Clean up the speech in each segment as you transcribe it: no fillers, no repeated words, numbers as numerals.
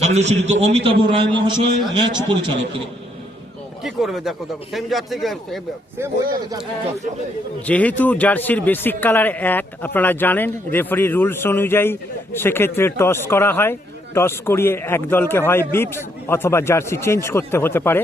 সামনে শ্রীযুক্ত অমিতাভ রায় মহাশয় ম্যাচ পরিচালক। কি করবে দেখো সেম জার্সি যেহেতু জার্সির বেসিক কালার এক, আপনারা জানেন রেফারি রুলস অনুযায়ী সেক্ষেত্রে টস করা হয়। টস করিয়ে এক দলকে হয় বিপস অথবা জার্সি চেঞ্জ করতে হতে পারে,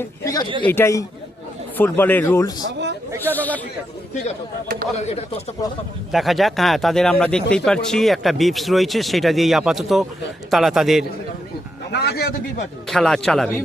এটাই ফুটবলের রুলস। দেখা যাক। হ্যাঁ, তাদের আমরা দেখতেই পাচ্ছি একটা বিপস রয়েছে, সেটা দিয়েই আপাতত তারা তাদের খেলা চালাবে।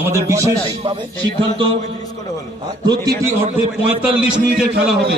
আমাদের বিশেষ সিদ্ধান্ত, প্রতিটি অর্ধে 45 মিনিটের খেলা হবে।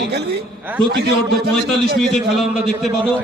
প্রতিটি অর্ধে 45 মিনিটের খেলা আমরা দেখতে পাবো।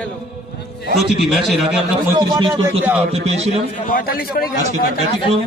প্রতিটি ম্যাচের আগে আমরা 35 মিনিট করে প্রতিটি অর্ধে পেয়েছিলাম, আজকে তার ব্যতিক্রম।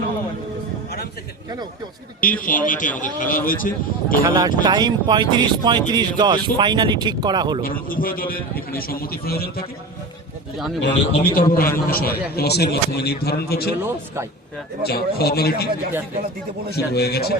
এই ফরম্যাটে আমাদের খেলা হয়েছে। খেলার টাইম 35-35-10 ফাইনালি ঠিক করা হলো। উভয় দলের এখানে সম্মতি প্রয়োজন থাকে। অমিতাভ রায় মহাশয় টসের মাধ্যমে নির্ধারণ করছেন, যা ফর্মালিটি শুরু হয়ে গেছে।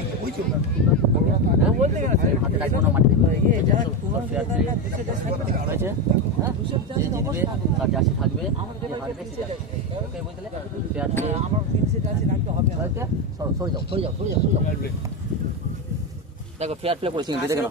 দেখো ফেয়ার প্লে করেছি, দেখো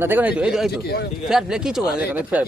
না, দেখো না, এই তো ফেয়ার প্লে কি চলে,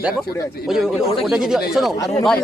দেখো ওই যে ওটা যদি শোনো ভাই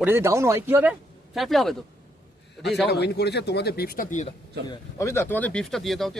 ওটা যদি ডাউন হয় কি হবে? ফেয়ার প্লে হবে তো। উইন করেছে, তোমাদের বিপসটা দিয়ে দাও। অমিতা, তোমাদের বিপসটা দিয়ে দাও।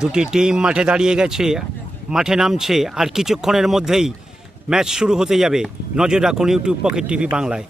দুটি টিম মাঠে দাঁড়িয়ে গেছে, মাঠে নামছে, আর কিছুক্ষণের মধ্যেই ম্যাচ শুরু হতে যাবে। নজর রাখুন ইউটিউব পকেট টিভি বাংলায়।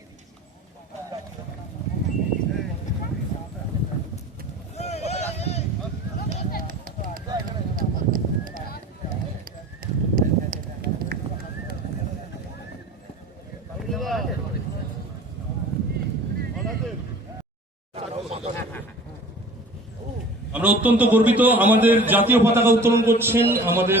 আমরা অত্যন্ত গর্বিত, আমাদের জাতীয় পতাকা উত্তোলন করছেন আমাদের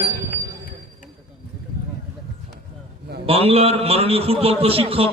বাংলার মাননীয় ফুটবল প্রশিক্ষক,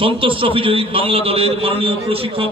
সন্তোষ ট্রফি জয়ী বাংলা দলের মাননীয় প্রশিক্ষক,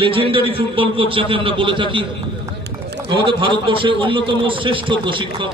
লেজেন্ডারি ফুটবল কোচ যাকে আমরা বলে থাকি, আমাদের ভারতবর্ষের অন্যতম শ্রেষ্ঠ প্রশিক্ষক।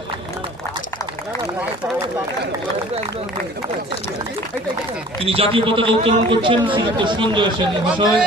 তিনি জাতীয় পতাকা উত্তোলন করছেন শ্রীযুক্ত সঞ্জয় সেন মহাশয়।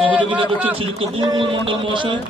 সহযোগিতা করছেন শ্রীযুক্ত বুলবুল মন্ডল মহাশয়।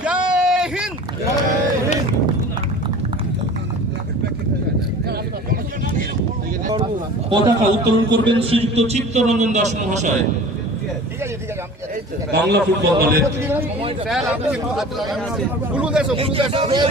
পতাকা উত্তোলন করবেন শ্রীযুক্ত চিত্তরঞ্জন দাস মহাশয়, বাংলা ফুটবল দলের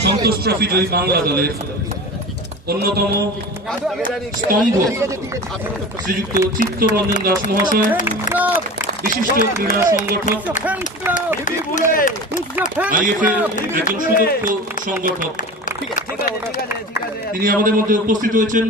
সন্তোষ ট্রফি জয়ী বাংলা দলের অন্যতম স্তম্ভ শ্রীযুক্ত চিত্তরঞ্জন দাস মহাশয়, বিশিষ্ট ক্রীড়া সংগঠক, আইএফএর একজন সুদক্ষ সংগঠক, তিনি আমাদের মধ্যে উপস্থিত হয়েছেন।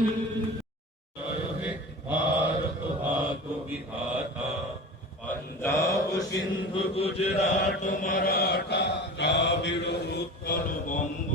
পাঞ্জাব, সিন্ধু, গুজরাট, মারাঠা, দ্রাবিড়, উৎকল, বঙ্গ,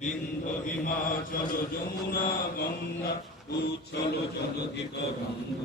বিন্ধ্য, হিমাচল, যমুনা, গঙ্গা, উচ্ছল, জলধি তরঙ্গ।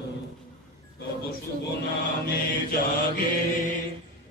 তব শুভ নামে জাগে,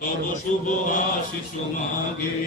তব শুভ আশিস মাগে,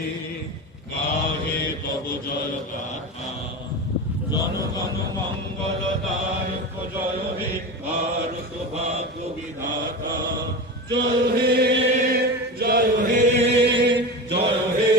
গাহে তব জয় গাথা। জনগণ মঙ্গলদায়ক জয় হে ভারত ভাগ্য বিধাতা। জয় হে, জয় হে, জয় হে,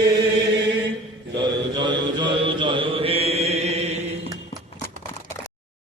জয় জয় জয় জয় হে।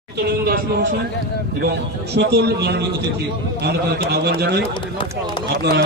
চিত্তরঞ্জন দাস মহাশয় এবং সকল মাননীয় অতিথি, আমরা তাদেরকে আহ্বান জানাই। আপনারা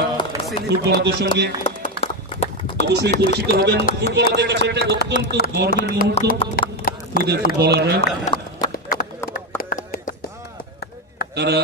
ফুটবলারদের সঙ্গে অবশ্যই পরিচিত হবেন। ফুটবলারদের কাছে একটা অত্যন্ত গর্বের মুহূর্ত। খুদের ফুটবলাররা তারা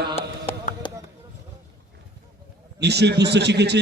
নিশ্চয়ই বুঝতে শিখেছে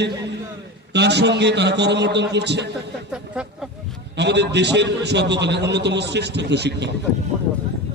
তার সঙ্গে তারা করমর্দন করছে আমাদের দেশের সর্বকালের অন্যতম শ্রেষ্ঠ প্রশিক্ষক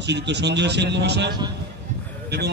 শ্রীযুক্ত সঞ্জয় সেন মহাশয় এবং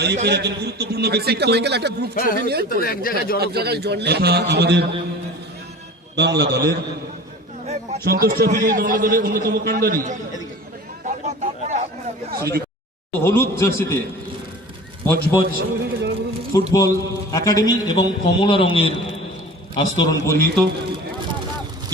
আইএফএর একজন গুরুত্বপূর্ণ ব্যক্তিত্ব তথা আমাদের বাংলা দলের সন্তোষ ট্রফি জয়ী বাংলা দলের অন্যতম কাণ্ডারি হলুদ জার্সিতে বজবজ ফুটবল একাডেমি এবং কমলা রঙের আস্তরণ পরিহিত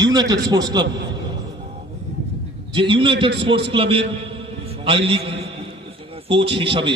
ইউনাইটেড স্পোর্টস ক্লাব, যে ইউনাইটেড স্পোর্টস ক্লাবের আই লিগ কোচ হিসাবে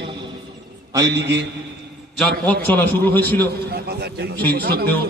আই লিগে যার পথ চলা শুরু হয়েছিল, সেই শ্রদ্ধেয়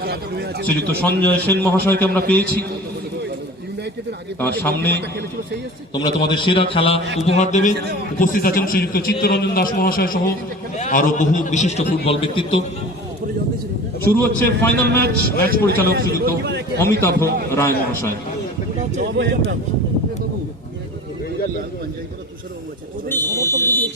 শ্রীযুক্ত সঞ্জয় সেন মহাশয়কে আমরা পেয়েছি। তার সামনে তোমরা তোমাদের সেরা খেলা উপহার দেবে। উপস্থিত আছেন শ্রীযুক্ত চিত্তরঞ্জন দাস মহাশয় সহ আরো বহু বিশিষ্ট ফুটবল ব্যক্তিত্ব। শুরু হচ্ছে ফাইনাল ম্যাচ। ম্যাচ পরিচালক শ্রীযুক্ত অমিতাভ রায় মহাশয়।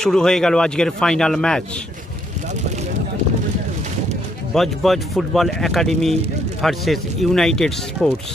শুরু হয়ে গেল আজকের final match, Budge Budge football academy versus United sports.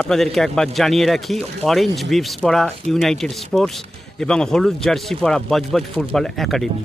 আপনাদেরকে একবার জানিয়ে রাখি, অরেঞ্জ বিপস পরা ইউনাইটেড স্পোর্টস এবং হলুদ জার্সি পরা বজবজ ফুটবল একাডেমি।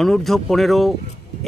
অনূর্ধ্ব 15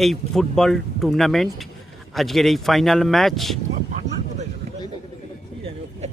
এই ফুটবল টুর্নামেন্ট, আজকের এই ফাইনাল ম্যাচ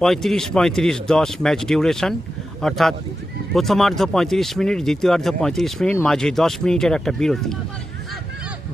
35-10 ম্যাচ ডিউরেশন, অর্থাৎ প্রথমার্ধ 35 মিনিট, দ্বিতীয়ার্ধ 35 মিনিট, মাঝে 10 মিনিটের একটা বিরতি।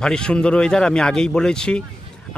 ভারী সুন্দর ওয়েদার, আমি আগেই বলেছি।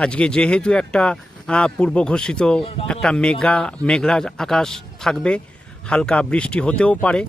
আজকে যেহেতু একটা পূর্ব ঘোষিত একটা মেঘলা আকাশ থাকবে, হালকা বৃষ্টি হতেও পারে,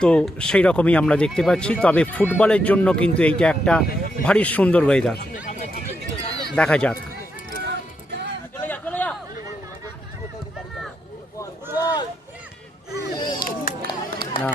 তো সেই রকমই আমরা দেখতে পাচ্ছি। তবে ফুটবলের জন্য কিন্তু এইটা একটা ভারী সুন্দর ওয়েদার। দেখা যাক। না,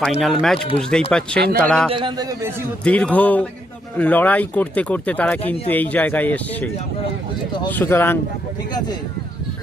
ফাইনাল ম্যাচ বুঝতেই পাচ্ছেন, তারা দীর্ঘ লড়াই করতে করতে তারা কিন্তু এই জায়গায় এসছে। সুতরাং ঠিক আছে,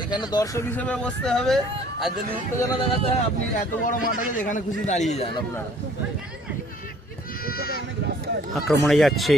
এখানে দর্শক হিসেবে বসতে হবে, আর যদি উত্তেজনা দেখাতে হয় আপনি এত বড় মাঠ আছে, যেখানে খুশি দাঁড়িয়ে যান আপনারা। আক্রমণে যাচ্ছে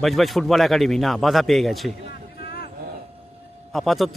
বজবজ ফুটবল একাডেমি, না, বাধা পেয়ে গেছে। আপাতত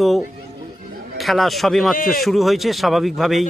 খেলা সবেমাত্র শুরু হয়েছে, স্বাভাবিকভাবেই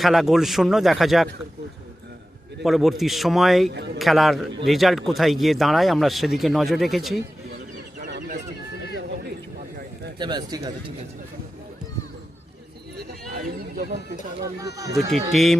খেলা গোলশূন্য। দেখা যাক পরবর্তী সময়ে খেলার রেজাল্ট কোথায় গিয়ে দাঁড়ায়, আমরা সেদিকে নজর রেখেছি। ঠিক আছে, ঠিক আছে। দুটি টিম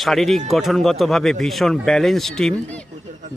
শারীরিক গঠনগতভাবে ভীষণ ব্যালেন্স টিম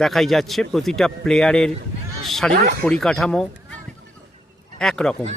দেখাই যাচ্ছে। প্রতিটা প্লেয়ারের শারীরিক পরিকাঠামো একরকম,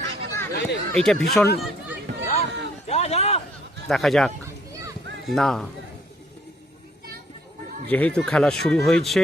এইটা ভীষণ। দেখা যাক। না, যেহেতু খেলা শুরু হয়েছে,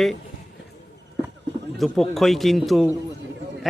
দুপক্ষই কিন্তু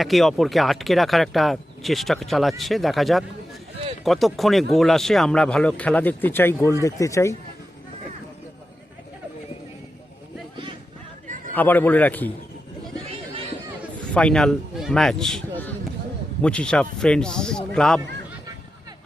একে অপরকে আটকে রাখার একটা চেষ্টা চালাচ্ছে। দেখা যাক কতক্ষণে গোল আসে। আমরা ভালো খেলা দেখতে চাই, গোল দেখতে চাই। আবার বলে রাখি, final match Muchisha friends club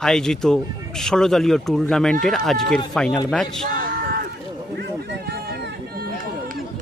আয়োজিত 16 দলীয় টুর্নামেন্টের আজকের ফাইনাল ম্যাচ।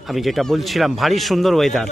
আমি যেটা বলছিলাম, ভারী সুন্দর ওয়েদার।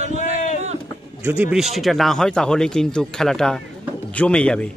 যদি বৃষ্টিটা না হয় তাহলে কিন্তু খেলাটা জমে যাবে।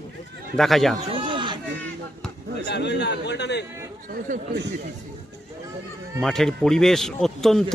দেখা যাক। মাঠের পরিবেশ অত্যন্ত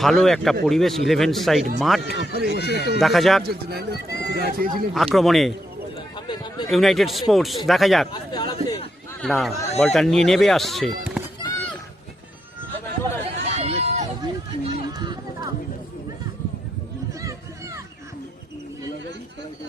ভালো একটা পরিবেশ, 11 সাইড মাঠ। দেখা যাক আক্রমণে ইউনাইটেড স্পোর্টস। দেখা যাক। না, বলটা নিয়ে নেবে আসছে।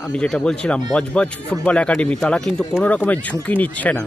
আমি যেটা বলছিলাম, বজবজ ফুটবল একাডেমি তারা কিন্তু কোনো রকমের ঝুঁকি নিচ্ছে না।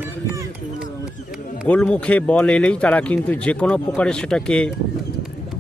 গোলমুখে বল এলেই তারা কিন্তু যে কোনো প্রকারে সেটাকে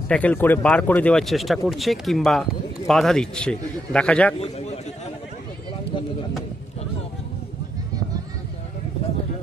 ট্যাকেল করে বার করে দেওয়ার চেষ্টা করছে কিংবা বাধা দিচ্ছে। দেখা যাক।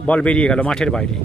বল বেরিয়ে গেল মাঠের বাইরে।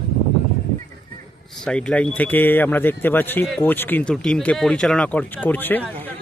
সাইড লাইন থেকে আমরা দেখতে পাচ্ছি কোচ কিন্তু টিমকে পরিচালনা করছে।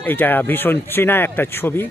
এইটা ভীষণ চেনা একটা ছবি।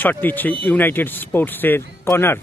শট নিচ্ছে ইউনাইটেড স্পোর্টসের কর্নার।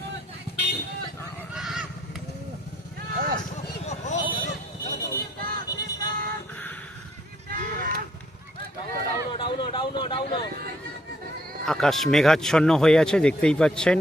আকাশ মেঘাচ্ছন্ন হয়ে আছে, দেখতেই পাচ্ছেন।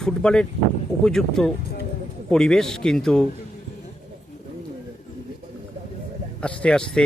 ফুটবলের উপযুক্ত পরিবেশ, কিন্তু আস্তে আস্তে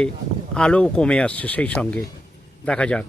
আলোও কমে আসছে সেই সঙ্গে। দেখা যাক।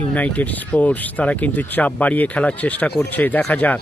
ইউনাইটেড স্পোর্টস তারা কিন্তু চাপ বাড়িয়ে খেলার চেষ্টা করছে, দেখা যাক।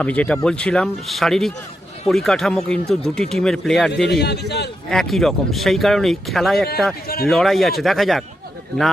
আমি যেটা বলছিলাম, শারীরিক পরিকাঠামো কিন্তু দুটি টিমের প্লেয়ারদেরই একই রকম, সেই কারণেই খেলায় একটা লড়াই আছে। দেখা যাক। না,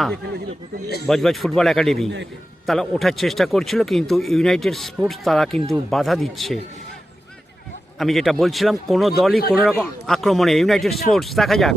বজবজ ফুটবল একাডেমি তারা ওঠার চেষ্টা করছিল, কিন্তু ইউনাইটেড স্পোর্টস তারা কিন্তু বাধা দিচ্ছে। আমি যেটা বলছিলাম, কোনো দলই কোনো রকম আক্রমণে, ইউনাইটেড স্পোর্টস দেখা যাক।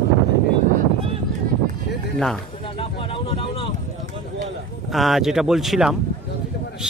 না, যেটা বলছিলাম,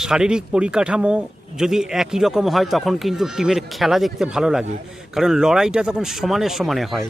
শারীরিক পরিকাঠামো যদি একই রকম হয় তখন কিন্তু টিমের খেলা দেখতে ভালো লাগে, কারণ লড়াইটা তখন সমানে সমানে হয়।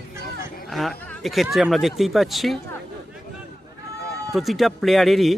এক্ষেত্রে আমরা দেখতেই পাচ্ছি প্রতিটা প্লেয়ারেরই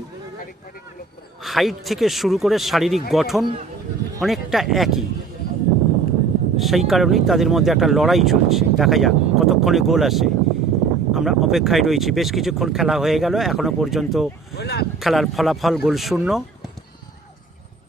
হাইট থেকে শুরু করে শারীরিক গঠন অনেকটা একই, সেই কারণেই তাদের মধ্যে একটা লড়াই চলছে। দেখা যাক কতক্ষণে গোল আসে, আমরা অপেক্ষায় রয়েছি। বেশ কিছুক্ষণ খেলা হয়ে গেল, এখনও পর্যন্ত খেলার ফলাফল গোল শূন্য।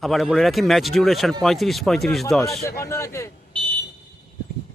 আবার বলে রাখি, match duration 35-10।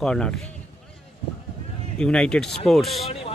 Corner United sports,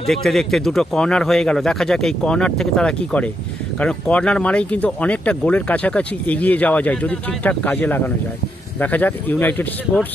দেখতে দেখতে দুটো কর্নার হয়ে গেল। দেখা যাক এই কর্নার থেকে তারা কি করে, কারণ কর্নার মানেই কিন্তু অনেকটা গোলের কাছাকাছি এগিয়ে যাওয়া যায় যদি ঠিকঠাক কাজে লাগানো যায়। দেখা যাক ইউনাইটেড স্পোর্টস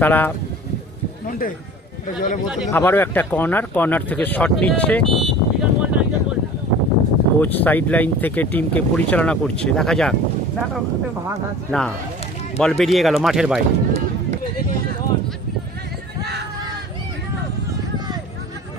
তারা আবারও একটা কর্নার থেকে শট নিচ্ছে। কোচ সাইড লাইন থেকে টিমকে পরিচালনা করছে, দেখা যাক। না, বল বেরিয়ে গেল মাঠের বাইরে।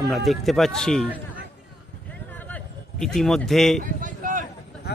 আমরা দেখতে পাচ্ছি ইতিমধ্যে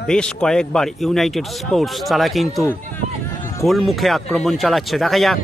বেশ কয়েকবার ইউনাইটেড স্পোর্টস তারা কিন্তু গোলমুখে আক্রমণ চালাচ্ছে। দেখা যাক।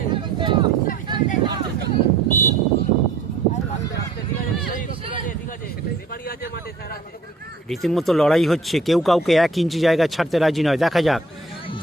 রীতিমতো লড়াই হচ্ছে, কেউ কাউকে 1 ইঞ্চি জায়গা ছাড়তে রাজি নয়। দেখা যাক,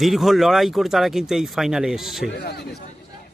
দীর্ঘ লড়াই করে তারা কিন্তু এই ফাইনালে এসছে।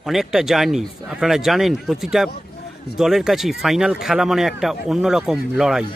অনেকটা জার্নি, আপনারা জানেন প্রতিটা দলের কাছেই ফাইনাল খেলা মানে একটা অন্যরকম লড়াই।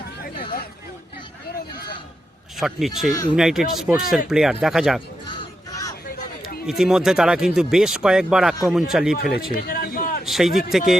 শট নিচ্ছে ইউনাইটেড স্পোর্টসের প্লেয়ার, দেখা যাক। ইতিমধ্যে তারা কিন্তু বেশ কয়েকবার আক্রমণ চালিয়ে ফেলেছে। সেই দিক থেকে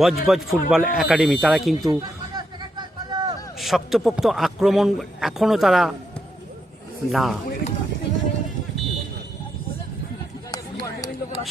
বজবজ ফুটবল একাডেমি তারা কিন্তু শক্তপোক্ত আক্রমণ এখনও তারা না,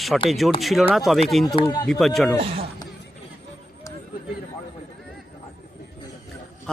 শটে জোর ছিল না, তবে কিন্তু বিপজ্জনক।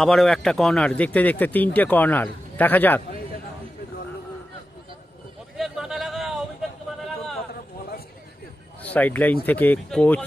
আবারও একটা কর্নার, দেখতে দেখতে 3টে কর্নার। দেখা যাক। সাইড লাইন থেকে কোচ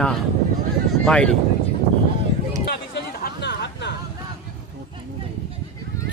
না, বাইরে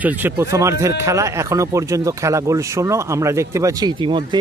চলছে প্রথমার্ধের খেলা। এখনো পর্যন্ত খেলা গোল শূন্য। আমরা দেখতে পাচ্ছি ইতিমধ্যে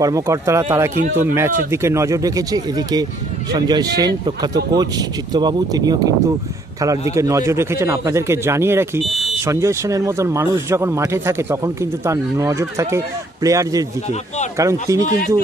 কর্মকর্তারা তারা কিন্তু ম্যাচের দিকে নজর রেখেছে। এদিকে সঞ্জয় সেন, প্রখ্যাত কোচ চিত্তবাবু, তিনিও কিন্তু খেলার দিকে নজর রেখেছেন। আপনাদেরকে জানিয়ে রাখি, সঞ্জয় সেনের মতন মানুষ যখন মাঠে থাকে তখন কিন্তু তার নজর থাকে প্লেয়ারদের দিকে, কারণ তিনি কিন্তু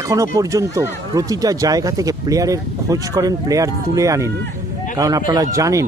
এখনও পর্যন্ত প্রতিটা জায়গা থেকে প্লেয়ারের খোঁজ করেন, প্লেয়ার তুলে আনেন, কারণ আপনারা জানেন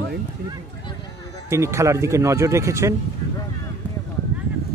তিনি খেলার দিকে নজর রেখেছেন।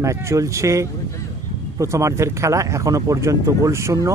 ম্যাচ চলছে, প্রথমার্ধের খেলা, এখনো পর্যন্ত গোল শূন্য।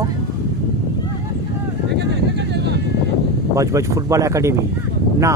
বজবজ ফুটবল একাডেমি না,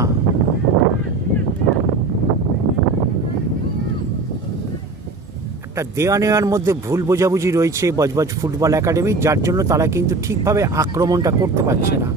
একটা দেওয়া নেওয়ার মধ্যে ভুল বোঝাবুঝি রয়েছে বজবজ ফুটবল একাডেমি, যার জন্য তারা কিন্তু ঠিকভাবে আক্রমণটা করতে পারছে না।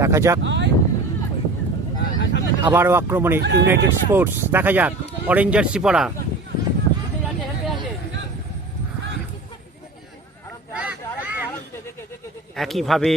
দেখা যাক, আবারও আক্রমণে ইউনাইটেড স্পোর্টস। দেখা যাক, অরেঞ্জ জার্সি পরা একইভাবে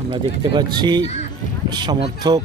আমরা দেখতে পাচ্ছি সমর্থক,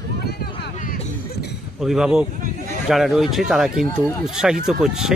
অভিভাবক যারা রয়েছে তারা কিন্তু উৎসাহিত করছে।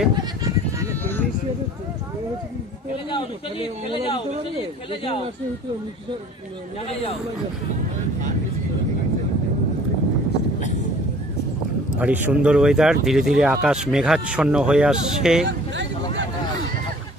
ভারী সুন্দর ওয়েদার, ধীরে ধীরে আকাশ মেঘাচ্ছন্ন হয়ে আসছে,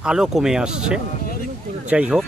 আলো কমে আসছে। যাই হোক,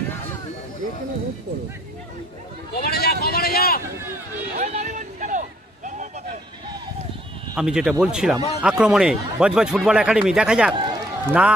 আমি যেটা বলছিলাম, আক্রমণে বজবজ ফুটবল একাডেমি, দেখা যাক। না,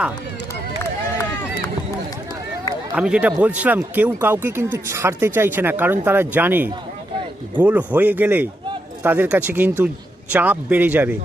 আমি যেটা বলছিলাম, কেউ কাউকে কিন্তু ছাড়তে চাইছে না, কারণ তারা জানে গোল হয়ে গেলে তাদের কাছে কিন্তু চাপ বেড়ে যাবে,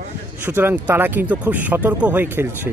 সুতরাং তারা কিন্তু খুব সতর্ক হয়ে খেলছে।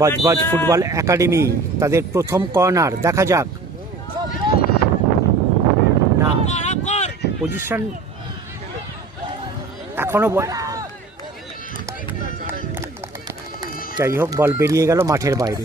বজবজ ফুটবল একাডেমি তাদের প্রথম কর্নার, দেখা যাক। না, পজিশন এখনো, যাই হোক, বল বেরিয়ে গেল মাঠের বাইরে।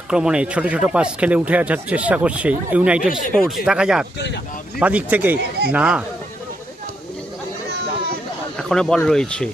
আক্রমণে ছোট ছোট পাস খেলে উঠে আসার চেষ্টা করছে ইউনাইটেড স্পোর্টস, দেখা যাক বাদিক থেকে। না, এখনো বল রয়েছে।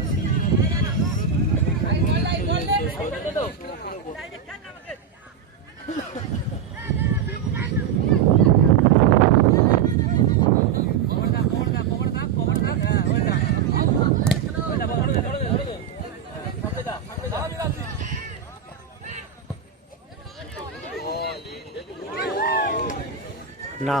না,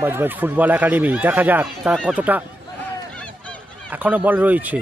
বজবজ ফুটবল একাডেমি, দেখা যাক তারা কতটা, এখনো বল রয়েছে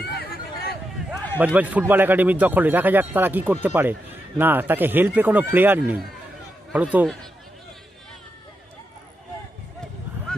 বজবজ ফুটবল একাডেমির দখলে, দেখা যাক তারা কি করতে পারে। না, তাকে হেল্পে কোনো প্লেয়ার নেই, ফলত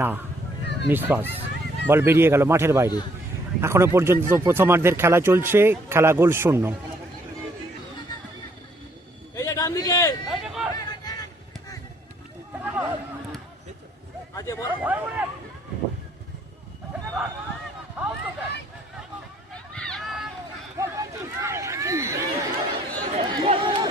না, মিসপাস, বল বেরিয়ে গেল মাঠের বাইরে। এখনো পর্যন্ত প্রথমার্ধের খেলা চলছে, খেলা গোল শূন্য।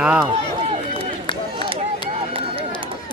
না,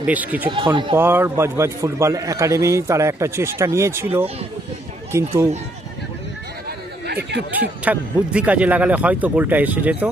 বেশ কিছুক্ষণ পর বজবজ ফুটবল একাডেমি তারা একটা চেষ্টা নিয়েছিল, কিন্তু একটু ঠিকঠাক বুদ্ধি কাজে লাগালে হয়তো গোলটা এসে যেত।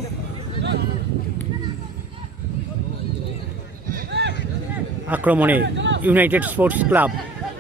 আক্রমণে ইউনাইটেড স্পোর্টস ক্লাব,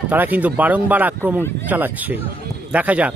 তারা কিন্তু বারংবার আক্রমণ চালাচ্ছে, দেখা যাক,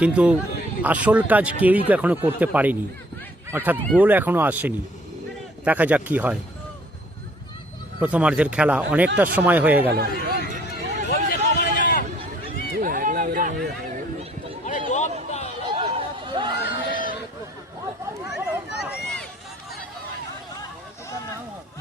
কিন্তু আসল কাজ কেউই এখনো করতে পারেনি, অর্থাৎ গোল এখনো আসেনি। দেখা যাক কি হয়। প্রথমার্ধের খেলা অনেকটা সময় হয়ে গেল।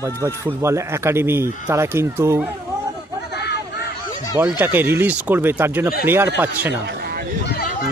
বজবজ ফুটবল একাডেমি তারা কিন্তু বলটাকে রিলিজ করবে, তার জন্য প্লেয়ার পাচ্ছে না।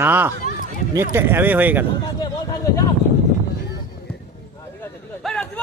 না, নেটটা অ্যাওয়ে হয়ে গেল,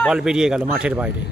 বল বেরিয়ে গেল মাঠের বাইরে।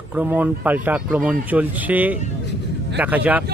আক্রমণ পাল্টা আক্রমণ চলছে, দেখা যাক।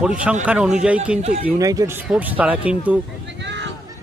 পরিসংখ্যান অনুযায়ী কিন্তু ইউনাইটেড স্পোর্টস তারা কিন্তু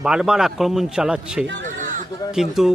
বারবার আক্রমণ চালাচ্ছে, কিন্তু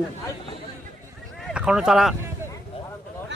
এখনও তারা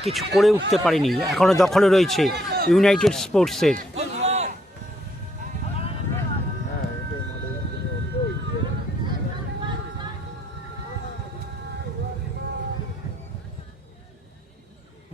কিছু করে উঠতে পারেনি, এখনও দখলে রয়েছে ইউনাইটেড স্পোর্টসের।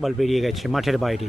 বল বেরিয়ে গেছে মাঠের বাইরে।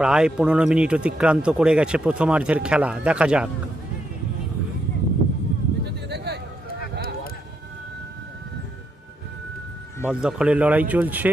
প্রায় 15 মিনিট অতিক্রান্ত করে গেছে প্রথমার্ধের খেলা, দেখা যাক। বল দখলের লড়াই চলছে।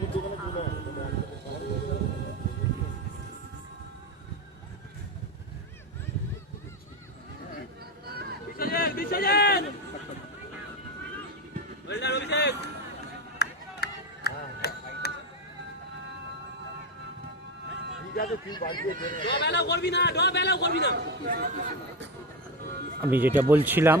আমি যেটা বলছিলাম,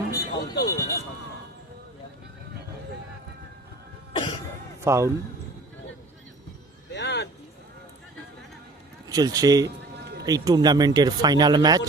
ফাউল চলছে এই টুর্নামেন্টের final match,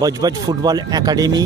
Budge Budge football academy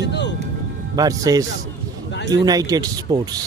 versus United sports.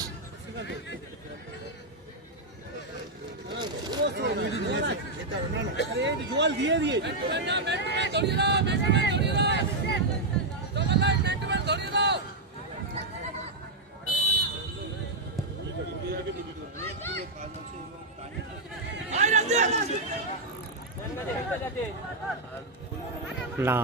না,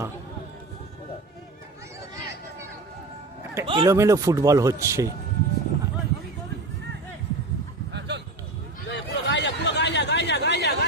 একটা এলোমেলো ফুটবল হচ্ছে।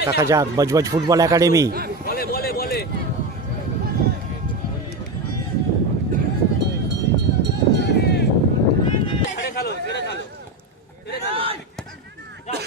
দেখা যাক বজবজ ফুটবল একাডেমি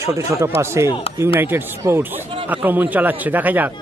ছোট ছোট পাশে ইউনাইটেড স্পোর্টস আক্রমণ চালাচ্ছে, দেখা যাক।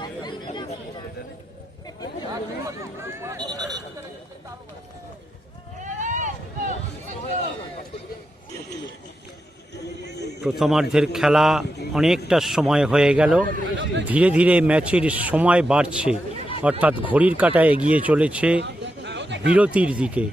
প্রথমার্ধের খেলা অনেকটা সময় হয়ে গেল, ধীরে ধীরে ম্যাচের সময় বাড়ছে, অর্থাৎ ঘড়ির কাঁটা এগিয়ে চলেছে বিরতির দিকে।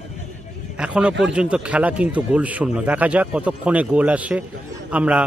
এখনো পর্যন্ত খেলা কিন্তু গোল শূন্য। দেখা যাক কতক্ষণে গোল আসে। আমরা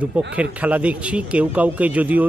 দুপক্ষের খেলা দেখছি, কেউ কাউকে যদিও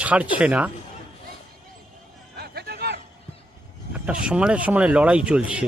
ছাড়ছে না, একটা সমানে সমানে লড়াই চলছে।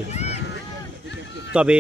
তবে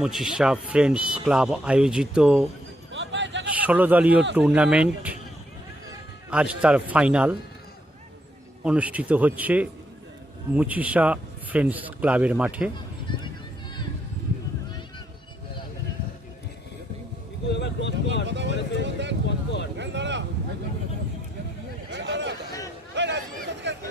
মুচিশা ফ্রেন্ডস ক্লাব আয়োজিত 16 দলীয় টুর্নামেন্ট আজ তার ফাইনাল অনুষ্ঠিত হচ্ছে মুচিশা ফ্রেন্ডস ক্লাবের মাঠে।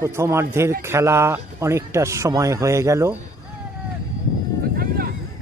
প্রথমার্ধের খেলা অনেকটা সময় হয়ে গেল,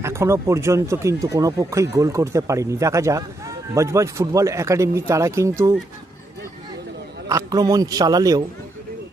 এখনো পর্যন্ত কিন্তু কোনো পক্ষই গোল করতে পারেনি। দেখা যাক বজবজ ফুটবল একাডেমি তারা কিন্তু আক্রমণ চালালেও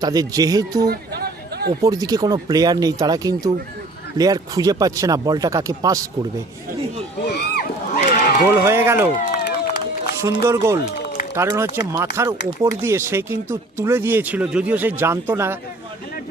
তাদের যেহেতু ওপর দিকে কোনো প্লেয়ার নেই, তারা কিন্তু প্লেয়ার খুঁজে পাচ্ছে না বলটা কাকে পাস করবে। গোল হয়ে গেল, সুন্দর গোল। কারণ হচ্ছে মাথার ওপর দিয়ে সে কিন্তু তুলে দিয়েছিল, যদিও সে জানতো না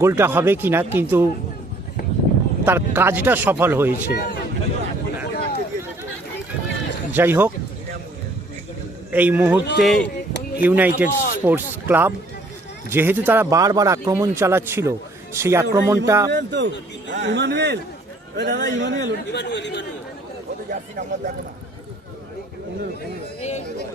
গোলটা হবে কি না, কিন্তু তার কাজটা সফল হয়েছে। যাই হোক, এই মুহূর্তে ইউনাইটেড স্পোর্টস ক্লাব যেহেতু তারা বারবার আক্রমণ চালাচ্ছিল, সেই আক্রমণটা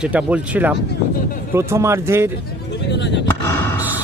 যেটা বলছিলাম, প্রথমার্ধের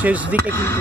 শেষ দিকে কিন্তু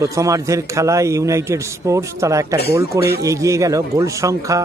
প্রথমার্ধের খেলায় ইউনাইটেড স্পোর্টস তারা একটা গোল করে এগিয়ে গেল, গোল সংখ্যা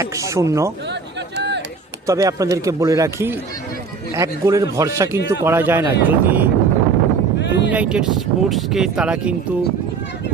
1-0। তবে আপনাদেরকে বলে রাখি, এক গোলের ভরসা কিন্তু করা যায় না। যদি ইউনাইটেড স্পোর্টসকে তারা কিন্তু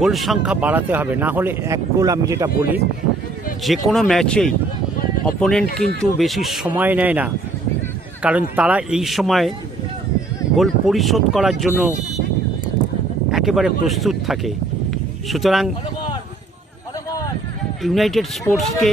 গোল সংখ্যা বাড়াতে হবে, না হলে এক গোল, আমি যেটা বলি যে কোনো ম্যাচেই অপোনেন্ট কিন্তু বেশি সময় নেয় না, কারণ তারা এই সময় গোল পরিশোধ করার জন্য একেবারে প্রস্তুত থাকে। সুতরাং ইউনাইটেড স্পোর্টসকে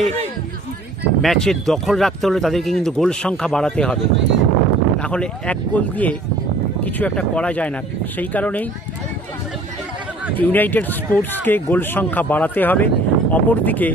ম্যাচের দখল রাখতে হলে তাদেরকে কিন্তু গোল সংখ্যা বাড়াতে হবে, না হলে এক গোল দিয়ে কিছু একটা করা যায় না। সেই কারণেই ইউনাইটেড স্পোর্টসকে গোল সংখ্যা বাড়াতে হবে। অপরদিকে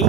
এই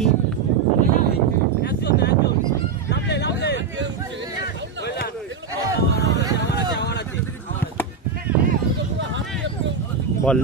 বল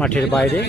মাঠের বাইরে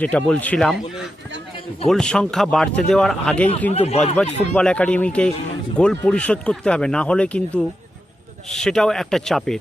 যেটা বলছিলাম, গোল সংখ্যা বাড়তে দেওয়ার আগেই কিন্তু বজবজ ফুটবল একাডেমিকে গোল পরিশোধ করতে হবে, না হলে কিন্তু সেটাও একটা চাপের।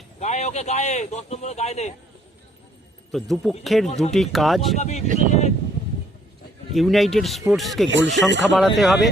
তো দুপক্ষের দুটি কাজ, ইউনাইটেড স্পোর্টসকে গোল সংখ্যা বাড়াতে হবে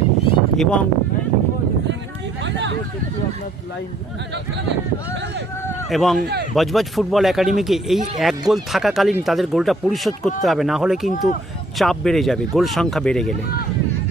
এবং বজবজ ফুটবল একাডেমিকে এই এক গোল থাকাকালীন তাদের গোলটা পরিশোধ করতে হবে, না হলে কিন্তু চাপ বেড়ে যাবে গোল সংখ্যা বেড়ে গেলে।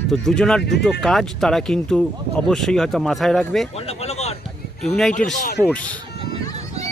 তো দুজনার দুটো কাজ তারা কিন্তু অবশ্যই হয়তো মাথায় রাখবে। ইউনাইটেড স্পোর্টস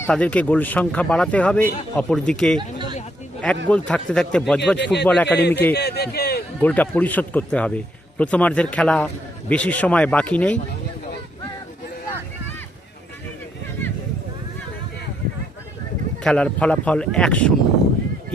তাদেরকে গোল সংখ্যা বাড়াতে হবে, অপরদিকে এক গোল থাকতে থাকতে বজবজ ফুটবল একাডেমিকে গোলটা পরিশোধ করতে হবে। প্রথমার্ধের খেলা বেশি সময় বাকি নেই। খেলার ফলাফল 1-0,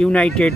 United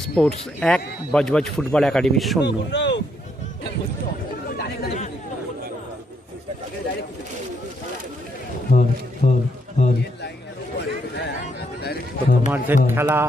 sports 1, Budge Budge football academy 0। প্রথমার্ধের খেলা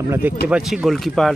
আমরা দেখতে পাচ্ছি গোলকিপার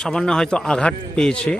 সামান্য হয়তো আঘাত পেয়েছে।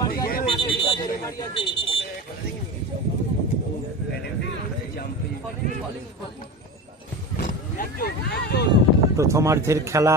প্রথমার্ধের খেলা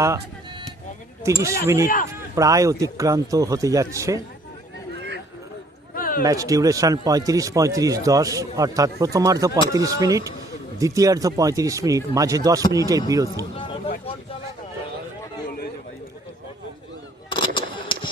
30 মিনিট প্রায় অতিক্রান্ত হতে যাচ্ছে। ম্যাচ ডিউরেশন 35-10, অর্থাৎ প্রথমার্ধ 35 মিনিট, দ্বিতীয়ার্ধ 35 মিনিট, মাঝে 10 মিনিটের বিরতি।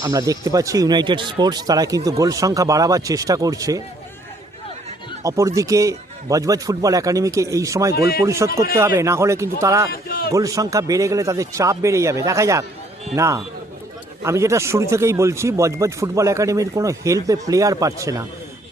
আমরা দেখতে পাচ্ছি ইউনাইটেড স্পোর্টস তারা কিন্তু গোল সংখ্যা বাড়াবার চেষ্টা করছে, অপরদিকে বজবজ ফুটবল একাডেমিকে এই সময় গোল পরিশোধ করতে হবে, না হলে কিন্তু তারা গোল সংখ্যা বেড়ে গেলে তাদের চাপ বেড়ে যাবে। দেখা যাক। না, আমি যেটা শুরু থেকেই বলছি, বজবজ ফুটবল একাডেমির কোনো হেল্পে প্লেয়ার পাচ্ছে না,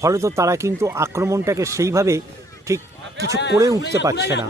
ফলে তো তারা কিন্তু আক্রমণটাকে সেইভাবে ঠিক কিছু করে উঠতে পারছে না।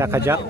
দেখা যাক।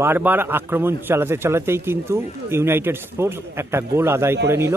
বারবার আক্রমণ চালাতে চালাতেই কিন্তু ইউনাইটেড স্পোর্টস একটা গোল আদায় করে নিল।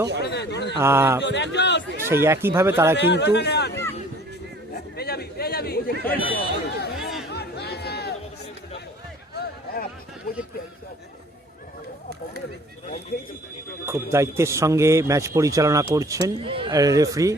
সেই একইভাবে তারা কিন্তু খুব দায়িত্বের সঙ্গে ম্যাচ পরিচালনা করছেন রেফারি।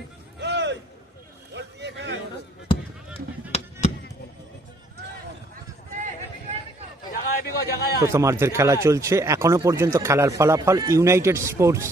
প্রথমার্ধের খেলা চলছে, এখনো পর্যন্ত খেলার ফলাফল United sports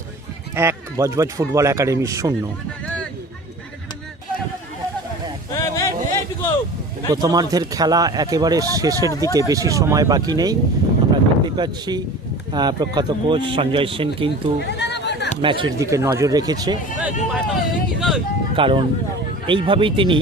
1, Budge Budge football academy 0। প্রথমার্ধের খেলা একেবারে শেষের দিকে, বেশি সময় বাকি নেই। আমরা দেখতে পাচ্ছি প্রখ্যাত কোচ সঞ্জয় সেন কিন্তু ম্যাচের দিকে নজর রেখেছে, কারণ এইভাবেই তিনি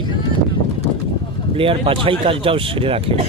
প্লেয়ার বাছাই কাজটাও সেরে রাখেন।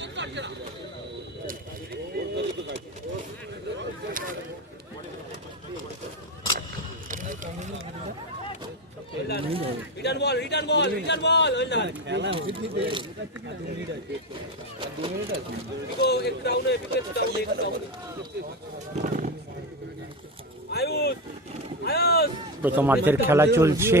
প্রথমার্ধের খেলা চলছে,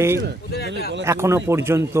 এখনো পর্যন্ত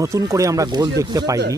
নতুন করে আমরা গোল দেখতে পাইনি।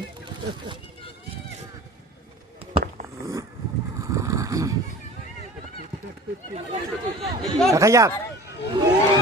দেখা যাক।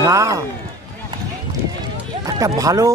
না, একটা ভালো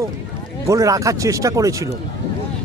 গোল রাখার চেষ্টা করেছিল,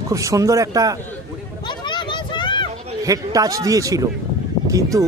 খুব সুন্দর একটা হেড টাচ দিয়েছিল, কিন্তু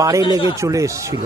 বারে লেগে চলে এসেছিল।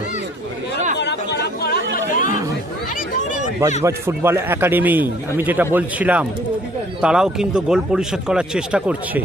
বজবজ ফুটবল একাডেমি, আমি যেটা বলছিলাম, তারাও কিন্তু গোল পরিশোধ করার চেষ্টা করছে।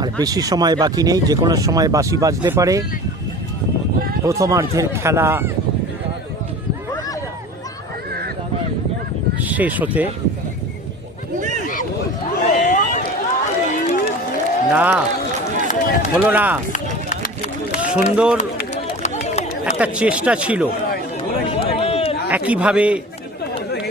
আর বেশি সময় বাকি নেই, যে কোনো সময় বাঁশি বাজতে পারে। প্রথমার্ধের খেলা শেষ হতে না হলো না। সুন্দর একটা চেষ্টা ছিল, একইভাবে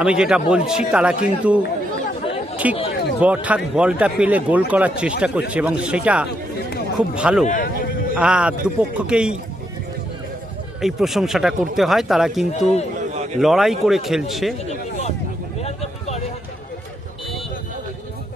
আমি যেটা বলছি তারা কিন্তু ঠিক ঠাক বলটা পেলে গোল করার চেষ্টা করছে এবং সেটা খুব ভালো। দুপক্ষকেই এই প্রশংসাটা করতে হয়, তারা কিন্তু লড়াই করে খেলছে।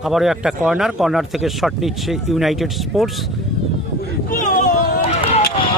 আবারও একটা কর্নার থেকে শট নিচ্ছে ইউনাইটেড স্পোর্টস।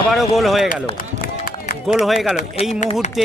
আবারও গোল হয়ে গেল। এই মুহূর্তে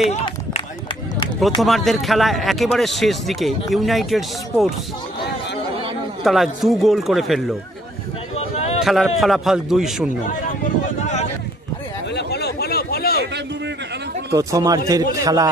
প্রথমার্ধের খেলা একেবারে শেষ দিকে ইউনাইটেড স্পোর্টস তারা 2 গোল করে ফেলল। খেলার ফলাফল 2-0। প্রথমার্ধের খেলা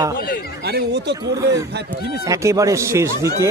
একেবারে শেষ দিকে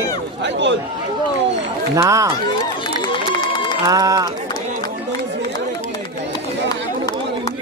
না,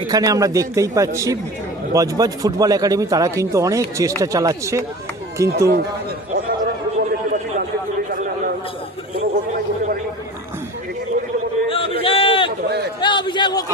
এখানে আমরা দেখতেই পাচ্ছি বজবজ ফুটবল একাডেমি তারা কিন্তু অনেক চেষ্টা চালাচ্ছে, কিন্তু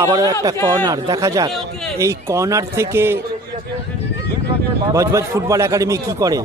আবারও একটা কর্নার। দেখা যাক এই কর্নার থেকে বজবজ ফুটবল একাডেমি কি করে।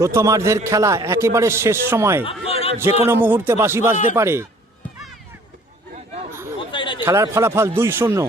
প্রথমার্ধের খেলা একেবারে শেষ সময়, যে কোনো মুহূর্তে বাঁশি বাজতে পারে। খেলার ফলাফল 2-0।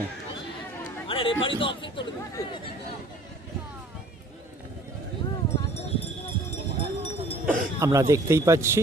আমরা দেখতেই পাচ্ছি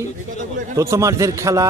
প্রথমার্ধের খেলা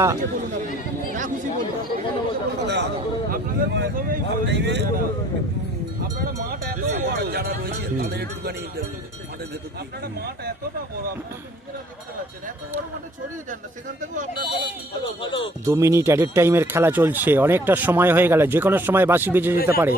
দু মিনিট অ্যাডেড টাইমের খেলা চলছে, অনেকটা সময় হয়ে গেল, যে কোনো সময় বাঁশি বেজে যেতে পারে।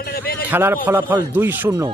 খেলার ফলাফল 2-0।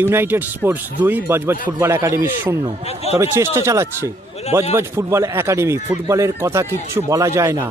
United sports 2, Budge Budge football academy 0। তবে চেষ্টা চালাচ্ছে বজবজ ফুটবল একাডেমি। ফুটবলের কথা কিচ্ছু বলা যায় না,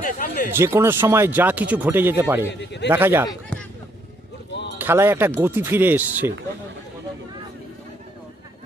যে কোনো সময় যা কিছু ঘটে যেতে পারে। দেখা যাক, খেলায় একটা গতি ফিরে এসছে।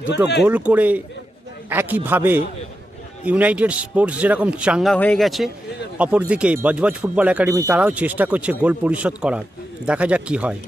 দুটো গোল করে একইভাবে ইউনাইটেড স্পোর্টস যেরকম চাঙ্গা হয়ে গেছে, অপরদিকে বজবজ ফুটবল একাডেমি তারাও চেষ্টা করছে গোল পরিশোধ করার। দেখা যাক কি হয়।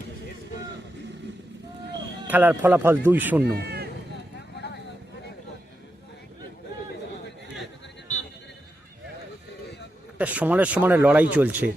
খেলার ফলাফল 2-0। একটা সমানে লড়াই চলছে,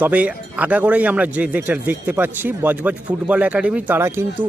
তবে আগাগোড়াই আমরা যে দেখতে পাচ্ছি বজবজ ফুটবল একাডেমি তারা কিন্তু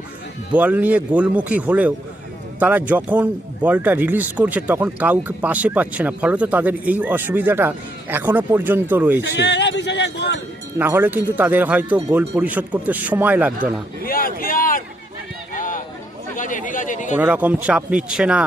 বল নিয়ে গোলমুখী হলেও তারা যখন বলটা রিলিজ করছে তখন কাউকে পাশে পাচ্ছে না, ফলত তাদের এই অসুবিধাটা এখনো পর্যন্ত রয়েছে। না হলে কিন্তু তাদের হয়তো গোল পরিশোধ করতে সময় লাগতো না। কোনো রকম চাপ নিচ্ছে না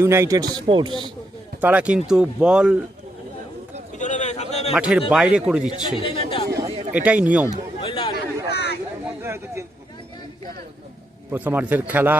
ইউনাইটেড স্পোর্টস, তারা কিন্তু বল মাঠের বাইরে করে দিচ্ছে, এটাই নিয়ম। প্রথমার্ধের খেলা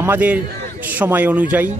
আমাদের সময় অনুযায়ী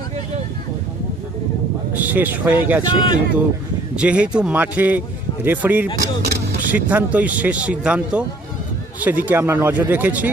শেষ হয়ে গেছে, কিন্তু যেহেতু মাঠে রেফারির সিদ্ধান্তই শেষ সিদ্ধান্ত, সেদিকে আমরা নজর রেখেছি।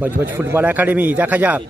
বজবজ ফুটবল একাডেমি, দেখা যাক।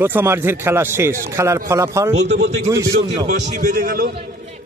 প্রথমার্ধের খেলা শেষ, খেলার ফলাফল বলতে বলতে বিরতির বাঁশি বেজে গেল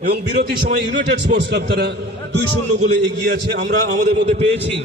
এবং বিরতির সময় ইউনাইটেড স্পোর্টস ক্লাব তারা 2-0 গোলে এগিয়ে আছে। আমরা আমাদের মধ্যে পেয়েছি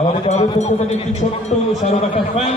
আমাদের ক্লাবের পক্ষ থেকে একটি ছোট্ট স্মারক, একটা ফ্যান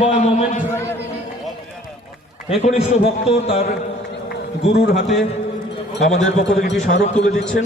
বয় মোমেন্ট। একনিষ্ঠ ভক্ত তার গুরুর হাতে আমাদের পক্ষ থেকে একটি স্মারক তুলে দিচ্ছেন।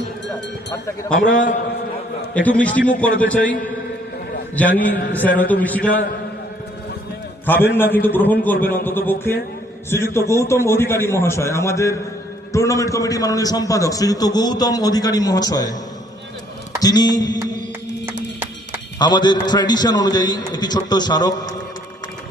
আমরা একটু মিষ্টি মুখ করাতে চাই। জানি স্যার হয়তো মিষ্টিটা খাবেন না, কিন্তু গ্রহণ করবেন অন্তত পক্ষে। শ্রীযুক্ত গৌতম অধিকারী মহাশয়, আমাদের টুর্নামেন্ট কমিটির মাননীয় সম্পাদক শ্রীযুক্ত গৌতম অধিকারী মহাশয়, তিনি আমাদের ট্র্যাডিশন অনুযায়ী একটি ছোট্ট স্মারক,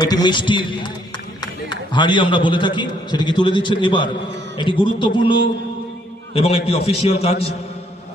একটি মিষ্টির হাড়ি আমরা বলে থাকি, সেটিকে তুলে দিচ্ছেন। এবার একটি গুরুত্বপূর্ণ এবং একটি অফিসিয়াল কাজ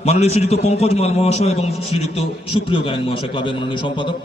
মাননীয় শ্রীযুক্ত পঙ্কজ মাল মহাশয় এবং শ্রীযুক্ত সুপ্রিয় গায়ন মহাশয়, ক্লাবের মাননীয় সম্পাদক,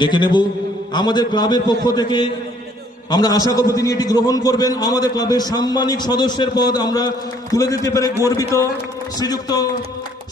ডেকে নেব। আমাদের ক্লাবের পক্ষ থেকে আমরা আশা করব তিনি এটি গ্রহণ করবেন। আমাদের ক্লাবের সাম্মানিক সদস্যের পদ আমরা তুলে দিতে পেরে গর্বিত। শ্রীযুক্ত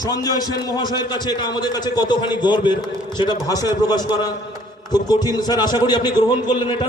সঞ্জয় সেন মহাশয়ের কাছে এটা আমাদের কাছে কতখানি গর্বের সেটা ভাষায় প্রকাশ করা খুব কঠিন। স্যার, আশা করি আপনি গ্রহণ করলেন এটা।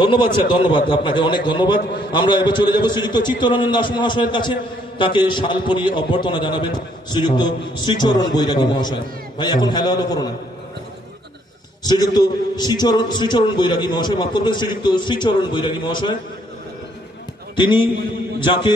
ধন্যবাদ স্যার, ধন্যবাদ আপনাকে, অনেক ধন্যবাদ। আমরা এবার চলে যাব শ্রীযুক্ত চিত্তরঞ্জন দাস মহাশয়ের কাছে। তাকে শাল পরিয়ে অভ্যর্থনা জানাবেন শ্রীযুক্ত শ্রীচরণ বৈরাগী মহাশয়। ভাই এখন হ্যালো হ্যালো করো না। শ্রীযুক্ত শ্রীচরণ বৈরাগী মহাশয়, মাফ করবেন, শ্রীযুক্ত শ্রীচরণ বৈরাগী মহাশয়, তিনি যাকে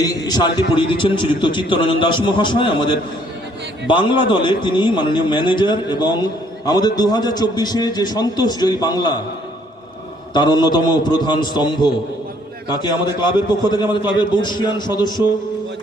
এই শালটি পরিয়ে দিচ্ছেন শ্রীযুক্ত চিত্তরঞ্জন দাস মহাশয়, আমাদের বাংলা দলের তিনি মাননীয় ম্যানেজার এবং আমাদের 2024-এ যে সন্তোষজয়ী বাংলা তার অন্যতম প্রধান স্তম্ভ। তাকে আমাদের ক্লাবের পক্ষ থেকে আমাদের ক্লাবের বর্ষিয়ান সদস্য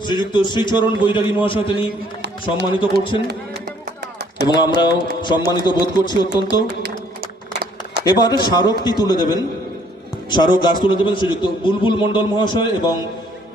শ্রীযুক্ত শ্রীচরণ বৈরাগী মহাশয় তিনি সম্মানিত করছেন এবং আমরাও সম্মানিত বোধ করছি অত্যন্ত। এবার স্মারকটি তুলে দেবেন, স্মারক গাছ তুলে দেবেন শ্রীযুক্ত বুলবুল মণ্ডল মহাশয় এবং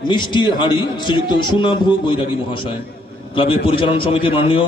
মিষ্টির হাঁড়ি শ্রীযুক্ত সুনাভ বৈরাগী মহাশয়, ক্লাবের পরিচালন সমিতির মাননীয়।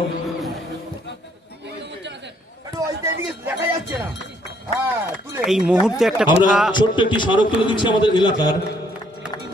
এই মুহূর্তে একটা আমরা কথা, ছোট্ট একটি স্মারক তুলে দিচ্ছি আমাদের এলাকার,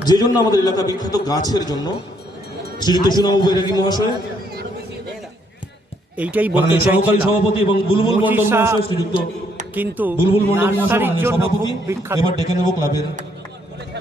যে জন্য আমাদের এলাকা বিখ্যাত গাছের জন্য, শ্রীযুক্ত সুনাভ বৈরাগী মহাশয়, এইটাই বলতে মাননীয় সহকারী চাইছিলাম। সভাপতি এবং বুলবুল মণ্ডল মহাশয়, শ্রীযুক্ত কিন্তু বুলবুল মণ্ডল মহাশয় নার্সারির মাননীয় জন্য সভাপতি। খুব বিখ্যাত। এবার ডেকে নেব ক্লাবের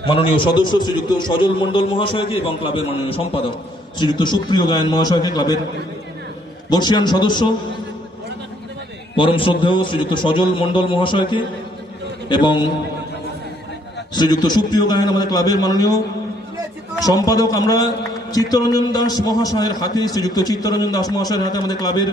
মাননীয় সদস্য শ্রীযুক্ত সজল মণ্ডল মহাশয়কে এবং ক্লাবের মাননীয় সম্পাদক শ্রীযুক্ত সুপ্রিয় গায়ন মহাশয়কে, ক্লাবের বর্ষিয়ান সদস্য পরম শ্রদ্ধেয় শ্রীযুক্ত সজল মণ্ডল মহাশয়কে এবং শ্রীযুক্ত সুপ্রিয় গায়ন আমাদের ক্লাবের মাননীয় সম্পাদক। আমরা চিত্তরঞ্জন দাস মহাশয়ের হাতে, শ্রীযুক্ত চিত্তরঞ্জন দাস মহাশয়ের হাতে আমাদের ক্লাবের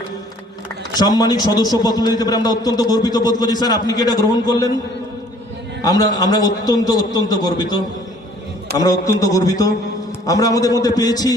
সাম্মানিক সদস্য পদ তুলে দিতে পারে আমরা অত্যন্ত গর্বিত বোধ করি। স্যার, আপনি কি এটা গ্রহণ করলেন? আমরা অত্যন্ত গর্বিত, আমরা অত্যন্ত গর্বিত। আমরা আমাদের মধ্যে পেয়েছি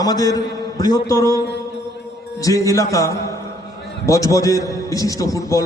আমাদের বৃহত্তর যে এলাকা বজবজের বিশিষ্ট ফুটবল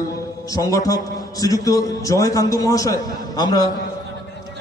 সংগঠক শ্রীযুক্ত জয়কান্ত মহাশয়, আমরা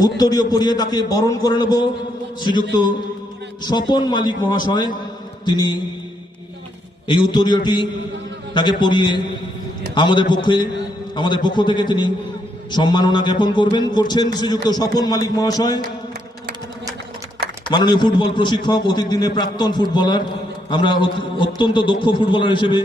উত্তরীয় পরিয়ে তাকে বরণ করে নেব। শ্রীযুক্ত স্বপন মালিক মহাশয়, তিনি এই উত্তরীয়টি তাকে পরিয়ে আমাদের পক্ষ থেকে তিনি সম্মাননা জ্ঞাপন করছেন শ্রীযুক্ত স্বপন মালিক মহাশয়, মাননীয় ফুটবল প্রশিক্ষক, অতীত দিনের প্রাক্তন ফুটবলার। আমরা অত্যন্ত দক্ষ ফুটবলার হিসেবে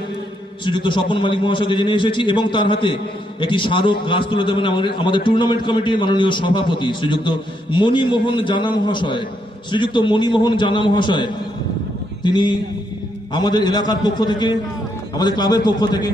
শ্রীযুক্ত স্বপন মালিক মহাশয়কে জেনে এসেছি এবং তার হাতে একটি স্মারক গাছ তুলে দেবেন আমাদের টুর্নামেন্ট কমিটির মাননীয় সভাপতি শ্রীযুক্ত মণিমোহন জানা মহাশয়। শ্রীযুক্ত মণিমোহন জানা মহাশয়, তিনি আমাদের এলাকার পক্ষ থেকে, আমাদের ক্লাবের পক্ষ থেকে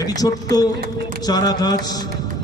একটি ছোট্ট চারা গাছ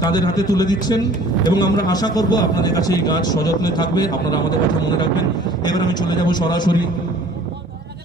তাদের হাতে তুলে দিচ্ছেন এবং আমরা আশা করব আপনাদের কাছে এই গাছ সযত্নে থাকবে, আপনারা আমাদের কথা মনে রাখবেন। এবার আমি চলে যাব সরাসরি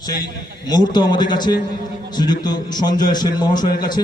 সেই মুহূর্ত আমাদের কাছে শ্রীযুক্ত সঞ্জয় সেন মহাশয়ের কাছে।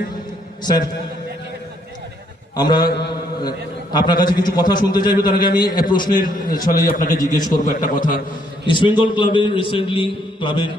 স্যার, আমরা আপনার কাছে কিছু কথা শুনতে চাইবো। তার আগে আমি প্রশ্নের ছলেই আপনাকে জিজ্ঞেস করবো একটা কথা। ইস্ট বেঙ্গল ক্লাবের রিসেন্টলি ক্লাবের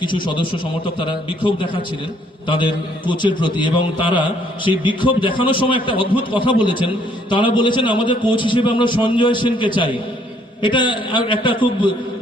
কিছু সদস্য সমর্থক তারা বিক্ষোভ দেখাচ্ছিলেন তাদের কোচের প্রতি এবং তারা সেই বিক্ষোভ দেখানোর সময় একটা অদ্ভুত কথা বলেছেন। তারা বলেছেন আমাদের কোচ হিসেবে আমরা সঞ্জয় সেনকে চাই। এটা একটা খুব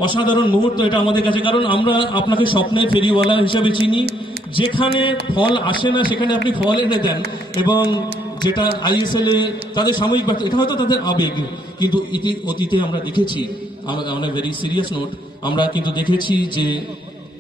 অসাধারণ মুহূর্ত এটা আমাদের কাছে, কারণ আমরা আপনাকে স্বপ্নের ফেরিওয়ালা হিসাবে চিনি। যেখানে ফল আসে না সেখানে আপনি ফল এনে দেন এবং যেটা ISL এ তাদের সাময়িক ব্যর্থ, এটা হয়তো তাদের আবেগ, কিন্তু অতীতে আমরা দেখেছি, আমরা ভেরি সিরিয়াস নোট, আমরা কিন্তু দেখেছি যে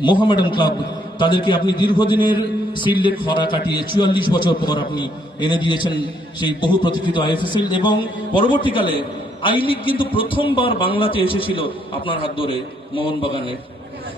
মোহামেডান ক্লাব তাদেরকে আপনি দীর্ঘদিনের সিল্ডের খরা কাটিয়ে 44 বছর পর আপনি এনে দিয়েছেন সেই বহু প্রতীক্ষিত IFSL এবং পরবর্তীকালে আই লিগ কিন্তু প্রথমবার বাংলাতে এসেছিল আপনার হাত ধরে মোহনবাগানের।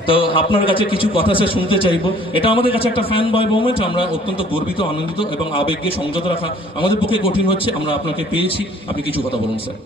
তো আপনার কাছে কিছু কথা স্যার শুনতে চাইবো। এটা আমাদের কাছে একটা ফ্যান বয় মোমেন্ট, আমরা অত্যন্ত গর্বিত, আনন্দিত এবং আবেগকে সংযত রাখা আমাদের পক্ষে কঠিন হচ্ছে। আমরা আপনাকে পেয়েছি, আপনি কিছু কথা বলুন স্যার।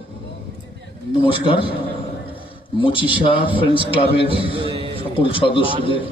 নমস্কার। মুচিশা ফ্রেন্ডস ক্লাবের সকল সদস্যদের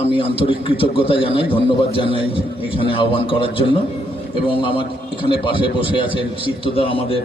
আমি আন্তরিক কৃতজ্ঞতা জানাই, ধন্যবাদ জানাই এখানে আহ্বান করার জন্য। এবং আমার এখানে পাশে বসে আছেন চিত্তদা, আমাদের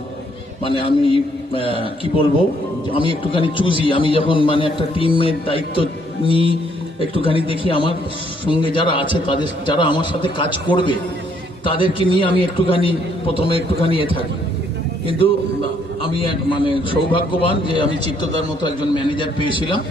মানে আমি কি বলবো, আমি একটুখানি চুজি, আমি যখন মানে একটা টিমের দায়িত্ব নিই একটুখানি দেখি আমার সঙ্গে যারা আছে তাদের, যারা আমার সাথে কাজ করবে তাদেরকে নিয়ে আমি প্রথমে একটুখানি থাকি। কিন্তু আমি মানে সৌভাগ্যবান যে আমি চিত্তদার মতো একজন ম্যানেজার পেয়েছিলাম।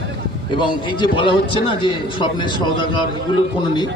এবং এই যে বলা হচ্ছে না যে স্বপ্নের সওদাগর, এগুলোর কোনো নেই।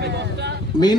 মেন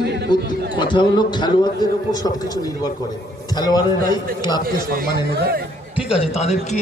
কথা হলো খেলোয়াড়দের উপর সব কিছু নির্ভর করে, খেলোয়াড়েরাই ক্লাবকে সম্মান এনে দেয়। ঠিক আছে, তাদেরকে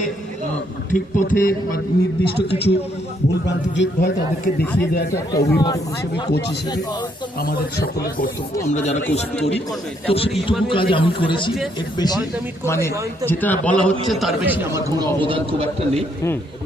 ঠিক পথে নির্দিষ্ট কিছু ভুলভ্রান্তি যদি হয় তাদেরকে দেখিয়ে দেওয়াটা একটা অভিভাবক হিসেবে, কোচ হিসেবে আমাদের সকলের কর্তব্য। আমরা যারা কোচিং করি তো সেইটুকু কাজ আমি করেছি, এর বেশি মানে যেটা বলা হচ্ছে তার বেশি আমার কোনো অবদান খুব একটা নেই।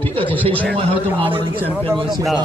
ঠিক আছে, সেই সময় হয়তো মহামারণ চ্যাম্পিয়ন হয়েছে বা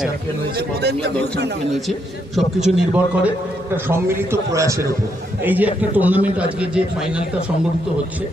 চ্যাম্পিয়ন হয়েছে বা বাংলা দল চ্যাম্পিয়ন হয়েছে, সবকিছু নির্ভর করে একটা সম্মিলিত প্রয়াসের উপর। এই যে একটা টুর্নামেন্ট আজকে যে ফাইনালটা সংগঠিত হচ্ছে,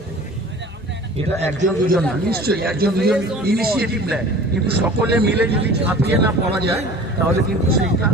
এটা একজন দুজন না, নিশ্চয়ই একজন দুজন ইনিশিয়েটিভ নেয়, কিন্তু সকলে মিলে যদি ঝাঁপিয়ে না পড়া যায় তাহলে কিন্তু সেইটা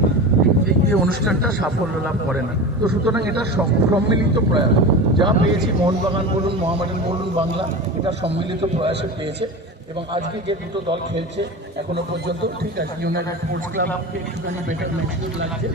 এই যে অনুষ্ঠানটা সাফল্য লাভ করে না। তো সুতরাং এটা সম্মিলিত প্রয়াস, যা পেয়েছি মোহনবাগান বলুন, মোহামেডান বলুন, বাংলা, এটা সম্মিলিত প্রয়াসে পেয়েছে। এবং আজকে যে দুটো দল খেলছে এখনো পর্যন্ত, ঠিক আছে, ইউনাইটেড স্পোর্টস ক্লাবকে একটুখানি বেটার ম্যাচিউর লাগছে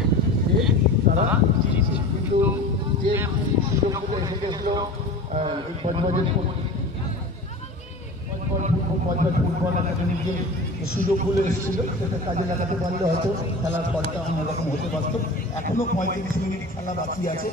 যে তারা জিতছে, কিন্তু যে সুযোগগুলো এসে গেছিলো এই ফুটবল একাডেমির যে সুযোগগুলো এসেছিল সেটা কাজে লাগাতে পারলে হয়তো খেলার ফলটা অন্যরকম হতে পারত। এখনো 35 মিনিট খেলা বাকি আছে,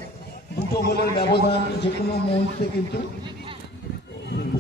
দুটো গোলের ব্যবধান যে কোনো মুহূর্তে কিন্তু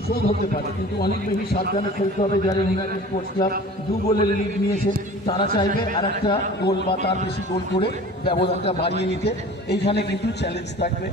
শোধ হতে পারে, কিন্তু অনেক বেশি সাবধানে খেলতে হবে। যারা ইউনাইটেড স্পোর্টস ক্লাব 2 গোলের লিড নিয়েছে তারা চাইবে আর একটা গোল বা তার বেশি গোল করে ব্যবধানটা বাড়িয়ে নিতে। এইখানে কিন্তু চ্যালেঞ্জ থাকবে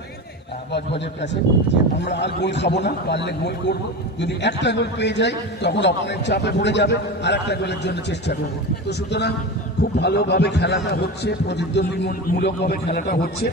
বজবজের কাছে যে আমরা আর গোল খাবো না, পারলে গোল করবো। যদি একটা গোল পেয়ে যাই তখন অপোনেন্ট চাপে পড়ে যাবে, আর একটা গোলের জন্য চেষ্টা করবো। তো সুতরাং খুব ভালোভাবে খেলাটা হচ্ছে, প্রতিদ্বন্দ্বীমূলকভাবে খেলাটা হচ্ছে।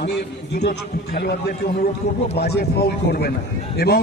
আমি দুটো খেলোয়াড়দেরকে অনুরোধ করব, বাজে ফাউল করবে না এবং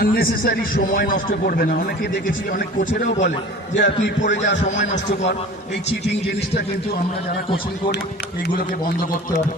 আননেসেসারি সময় নষ্ট করবে না। অনেকে দেখেছি, অনেক কোচেরাও বলে যে তুই পড়ে যা, সময় নষ্ট কর। এই চিটিং জিনিসটা কিন্তু আমরা যারা কোচিং করি এইগুলোকে বন্ধ করতে হবে।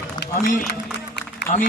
আমি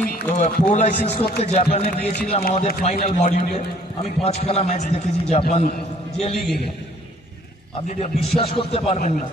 প্রো লাইসেন্স করতে জাপানে গিয়েছিলাম আমাদের ফাইনাল মডিউলে। আমি 5খানা ম্যাচ দেখেছি জাপান যে লিগে। আপনি বিশ্বাস করতে পারবেন না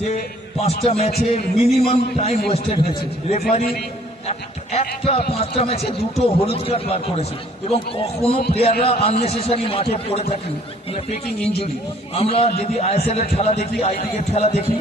যে 5টা ম্যাচে মিনিমাম টাইম ওয়েস্টেড হয়েছে। রেফারি একটা 5টা ম্যাচে 2টো হলুদ কার্ড বার করেছে এবং কখনো প্লেয়াররা আননেসেসারি মাঠে পড়ে থাকেন, মানে ফেকিং ইনজুরি। আমরা যদি আইএসএল এর খেলা দেখি, আই লিগের খেলা দেখি,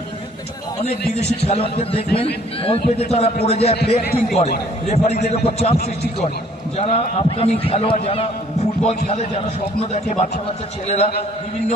অনেক বিদেশি খেলোয়াড়দের দেখবেন অল্পেতে তারা পড়ে যায়, প্লে অ্যাক্টিং করে, রেফারিদের উপর চাপ সৃষ্টি করে। যারা আপকামিং খেলোয়াড়, যারা ফুটবল খেলে, যারা স্বপ্ন দেখে, বাচ্চা বাচ্চা ছেলেরা বিভিন্ন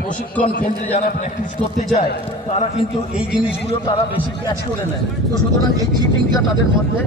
প্রশিক্ষণ কেন্দ্রে যারা প্র্যাকটিস করতে যায়, তারা কিন্তু এই জিনিসগুলো তারা বেশি ক্যাচ করে নেয়। তো সুতরাং এই চিটিংটা তাদের মধ্যে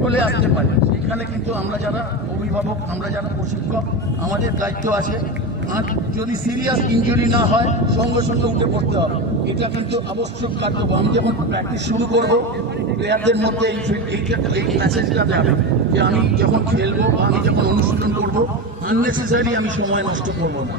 চলে আসতে পারে। সেখানে কিন্তু আমরা যারা অভিভাবক, আমরা যারা প্রশিক্ষক, আমাদের দায়িত্ব আছে। আর যদি সিরিয়াস ইনজুরি না হয় সঙ্গে সঙ্গে উঠে পড়তে হবে, এটা কিন্তু আবশ্যক কর্তব্য। আমি যখন প্র্যাকটিস শুরু করব, প্লেয়ারদের মধ্যে এই মেসেজটা যাবে যে আমি যখন খেলবো, আমি যখন অনুশীলন করবো, আননেসেসারি আমি সময় নষ্ট করবো না।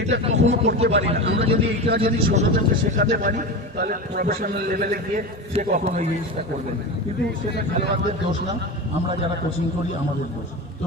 এটা কখনো করতে পারি না। আমরা যদি এটা ছোটদেরকে শেখাতে পারি তাহলে প্রফেশনাল লেভেলে গিয়ে সে কখনো এই জিনিসটা করবে না। কিন্তু সেটা খেলোয়াড়দের দোষ না, আমরা যারা কোচিং করি আমাদের দোষ। তো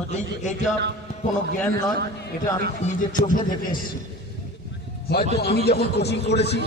এইটা কোনো জ্ঞান নয়, এটা আমি নিজের চোখে দেখে এসেছি। হয়তো আমি যখন কোচিং করেছি,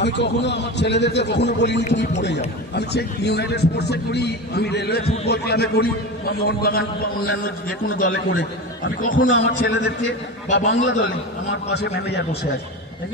আমি কখনো আমার ছেলেদেরকে কখনো বলিনি তুমি পড়ে যাও। আমি সেই ইউনাইটেড স্পোর্টসে করি, আমি রেলওয়ে ফুটবল ক্লাবে করি, বা মোহনবাগান বা অন্যান্য যে কোনো দলে করে, আমি কখনো আমার ছেলেদেরকে বা বাংলা দলে আমার পাশে ম্যানেজার বসে আছে,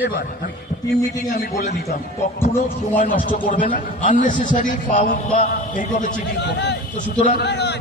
এবার আমি টিম মিটিংয়ে আমি বলে দিতাম কখনো সময় নষ্ট করবে না, আননেসেসারি ফাউল বা এইভাবে চিটিং করবে। তো সুতরাং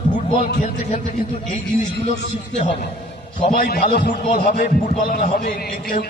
ফুটবল খেলতে খেলতে কিন্তু এই জিনিসগুলো শিখতে হবে। সবাই ভালো ফুটবল হবে, ফুটবলার হবে,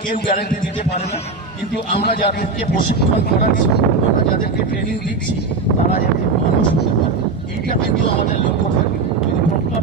কেউ গ্যারান্টি দিতে পারে না। কিন্তু আমরা যাদেরকে প্রশিক্ষণ করাচ্ছি, আমরা যাদেরকে ট্রেনিং দিচ্ছি, তারা যাতে মানুষ হতে পারে, এইটা কিন্তু আমাদের লক্ষ্য থাকবে। যদি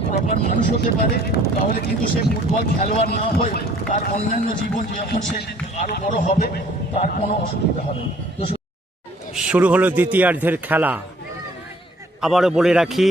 প্রপার মানুষ হতে পারে তাহলে কিন্তু সে ফুটবল খেলোয়াড় না হয়, তার অন্যান্য জীবন যখন সে আরো বড় হবে তার কোনো অসুবিধা হবে না। শুরু হলো দ্বিতীয়ার্ধের খেলা। আবারও বলে রাখি,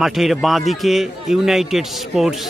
মাঠের বাঁ দিকে ইউনাইটেড স্পোর্টস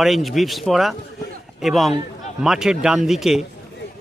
অরেঞ্জ বিপস পরা এবং মাঠের ডান দিকে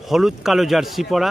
হলুদ কালো জার্সি পরা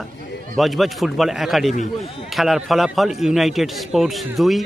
বজবজ ফুটবল একাডেমি। খেলার ফলাফল United sports 2,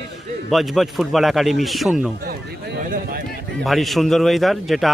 Budge Budge football academy 0। ভারী সুন্দর ওয়েদার, যেটা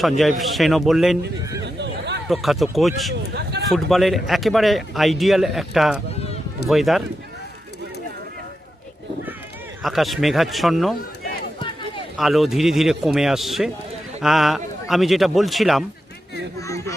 সঞ্জয় সেনও বললেন, প্রখ্যাত কোচ। ফুটবলের একেবারে আইডিয়াল একটা ওয়েদার। আকাশ মেঘাচ্ছন্ন, আলো ধীরে ধীরে কমে আসছে। আমি যেটা বলছিলাম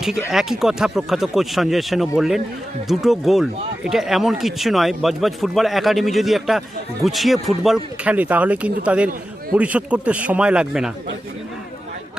ঠিক একই কথা প্রখ্যাত কোচ সঞ্জয় সেনও বললেন, 2টো গোল এটা এমন কিচ্ছু নয়। বজবজ ফুটবল একাডেমি যদি একটা গুছিয়ে ফুটবল খেলে তাহলে কিন্তু তাদের পরিশোধ করতে সময় লাগবে না।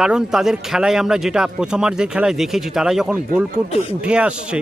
কারণ তাদের খেলায় আমরা যেটা প্রথমার্ধের খেলায় দেখেছি, তারা যখন গোল করতে উঠে আসছে,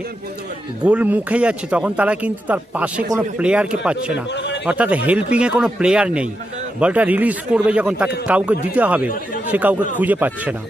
গোল মুখে যাচ্ছে, তখন তারা কিন্তু তার পাশে কোনো প্লেয়ারকে পাচ্ছে না, অর্থাৎ হেল্পিংয়ে কোনো প্লেয়ার নেই। বলটা রিলিজ করবে যখন, তাকে কাউকে দিতে হবে, সে কাউকে খুঁজে পাচ্ছে না।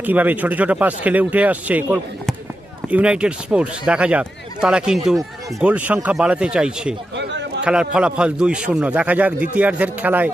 একইভাবে ছোট ছোট পাস খেলে উঠে আসছে ইউনাইটেড স্পোর্টস। দেখা যাক, তারা কিন্তু গোল সংখ্যা বাড়াতে চাইছে। খেলার ফলাফল 2-0। দেখা যাক দ্বিতীয়ার্ধের খেলায়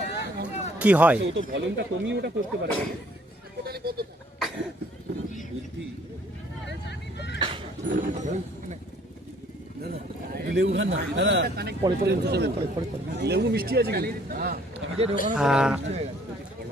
কি হয়।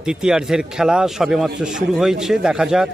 দ্বিতীয়ার্ধের খেলা সবেমাত্র শুরু হয়েছে। দেখা যাক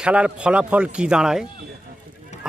খেলার ফলাফল কি দাঁড়ায়।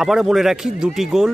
আবারও বলে রাখি, 2টি গোল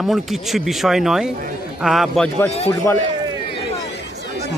এমন কিছু বিষয় নয়। বজবজ ফুটবল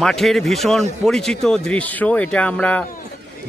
মাঠের ভীষণ পরিচিত দৃশ্য, এটা আমরা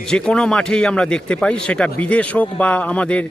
যে কোনো মাঠেই আমরা দেখতে পাই, সেটা বিদেশ হোক বা আমাদের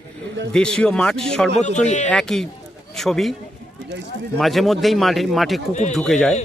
দেশীয় মাঠ, সর্বত্রই একই ছবি। মাঝে মধ্যেই মাঠে কুকুর ঢুকে যায়।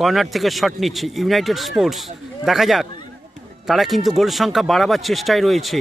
কর্নার থেকে শট নিচ্ছে ইউনাইটেড স্পোর্টস। দেখা যাক, তারা কিন্তু গোল সংখ্যা বাড়াবার চেষ্টায় রয়েছে,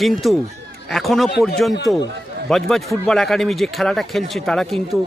কিন্তু এখনও পর্যন্ত বজবজ ফুটবল একাডেমি যে খেলাটা খেলছে, তারা কিন্তু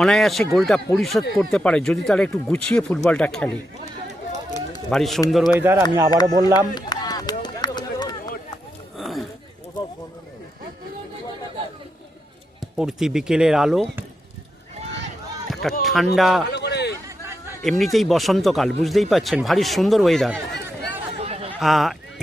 অনায়াসে গোলটা পরিশোধ করতে পারে যদি তারা একটু গুছিয়ে ফুটবলটা খেলে। ভারী সুন্দর ওয়েদার, আমি আবারও বললাম। প্রতি বিকেলের আলো, একটা ঠান্ডা, এমনিতেই বসন্তকাল, বুঝতেই পাচ্ছেন, ভারী সুন্দর ওয়েদার।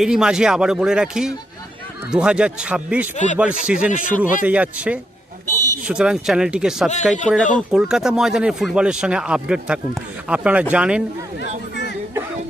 এরই মাঝে আবারও বলে রাখি, 2026 ফুটবল সিজন শুরু হতে যাচ্ছে। সুতরাং চ্যানেলটিকে সাবস্ক্রাইব করে রাখুন, কলকাতা ময়দানের ফুটবলের সঙ্গে আপডেট থাকুন। আপনারা জানেন,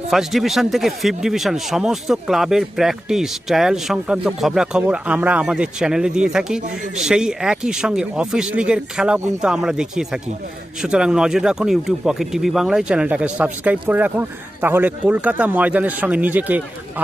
ফার্স্ট ডিভিশন থেকে 5th ডিভিশন সমস্ত ক্লাবের প্র্যাকটিস, ট্রায়াল সংক্রান্ত খবরাখবর আমরা আমাদের চ্যানেলে দিয়ে থাকি। সেই একই সঙ্গে অফিস লিগের খেলাও কিন্তু আমরা দেখিয়ে থাকি। সুতরাং নজর রাখুন ইউটিউব পকেট টিভি বাংলায়, চ্যানেলটাকে সাবস্ক্রাইব করে রাখুন, তাহলে কলকাতা ময়দানের সঙ্গে নিজেকে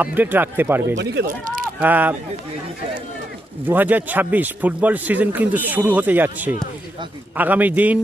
আপডেট রাখতে পারবেন। 2026 ফুটবল সিজন কিন্তু শুরু হতে যাচ্ছে। আগামী দিন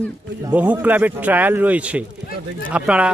বহু ক্লাবের ট্রায়াল রয়েছে। আপনারা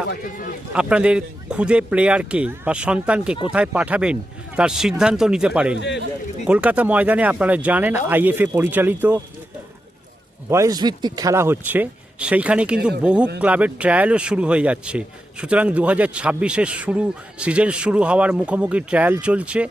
আপনাদের খুদে প্লেয়ারকে বা সন্তানকে কোথায় পাঠাবেন তার সিদ্ধান্ত নিতে পারেন। কলকাতা ময়দানে আপনারা জানেন আইএফএ পরিচালিত বয়সভিত্তিক খেলা হচ্ছে, সেইখানে কিন্তু বহু ক্লাবের ট্রায়ালও শুরু হয়ে যাচ্ছে। সুতরাং 2026-এর সিজন শুরু হওয়ার মুখোমুখি ট্রায়াল চলছে।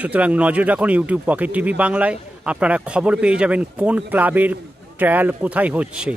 সুতরাং নজর রাখুন ইউটিউব পকেট টিভি বাংলায়, আপনারা খবর পেয়ে যাবেন কোন ক্লাবের ট্রায়াল কোথায় হচ্ছে।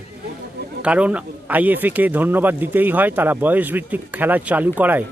কারণ আইএফএকে ধন্যবাদ দিতেই হয়, তারা বয়সভিত্তিক খেলা চালু করায়।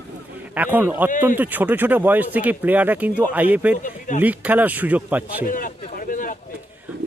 এখন অত্যন্ত ছোট ছোট বয়স থেকে প্লেয়াররা কিন্তু আইএফএর লিগ খেলার সুযোগ পাচ্ছে।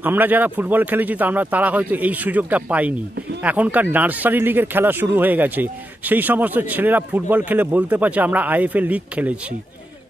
আমরা যারা ফুটবল খেলেছি তারা হয়তো এই সুযোগটা পাইনি। এখনকার নার্সারি লিগের খেলা শুরু হয়ে গেছে, সেই সমস্ত ছেলেরা ফুটবল খেলে বলতে পারছে আমরা আইএফএ লিগ খেলেছি।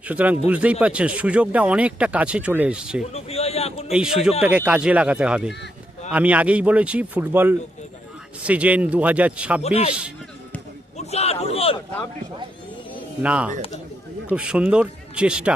সুতরাং বুঝতেই পারছেন সুযোগটা অনেকটা কাছে চলে এসছে, এই সুযোগটাকে কাজে লাগাতে হবে। আমি আগেই বলেছি ফুটবল সিজন 2026 না, খুব সুন্দর চেষ্টা।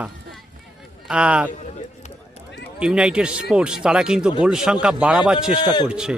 ইউনাইটেড স্পোর্টস তারা কিন্তু গোল সংখ্যা বাড়াবার চেষ্টা করছে,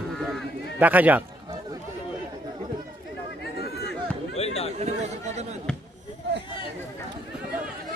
দেখা যাক।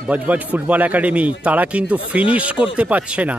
বজবজ ফুটবল একাডেমি তারা কিন্তু ফিনিশ করতে পারছে না,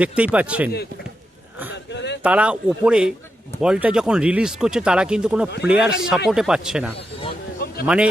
দেখতেই পাচ্ছেন। তারা ওপরে বলটা যখন রিলিজ করছে তারা কিন্তু কোনো প্লেয়ার সাপোর্টে পাচ্ছে না, মানে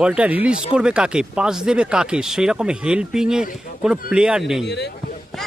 বলটা রিলিজ করবে কাকে, পাস দেবে কাকে, সেই রকম হেল্পিংয়ে কোনো প্লেয়ার নেই।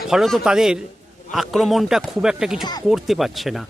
ফলত তাদের আক্রমণটা খুব একটা কিছু করতে পারছে না।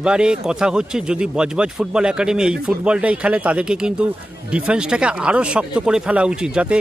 এবারে কথা হচ্ছে যদি বজবজ ফুটবল একাডেমি এই ফুটবলটাই খেলে তাদেরকে কিন্তু ডিফেন্সটাকে আরও শক্ত করে ফেলা উচিত, যাতে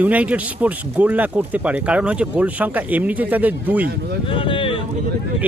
ইউনাইটেড স্পোর্টস গোল না করতে পারে। কারণ হচ্ছে গোল সংখ্যা এমনিতে তাদের 2।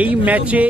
এই ম্যাচে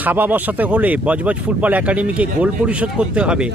থাবা বসাতে হলে বজবজ ফুটবল একাডেমিকে গোল পরিশোধ করতে হবে।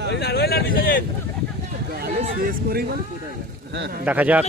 দেখা যাক।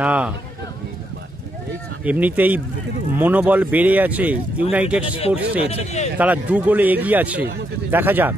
না, এমনিতেই মনোবল বেড়ে আছে ইউনাইটেড স্পোর্টসের, তারা 2 গোলে এগিয়ে আছে। দেখা যাক।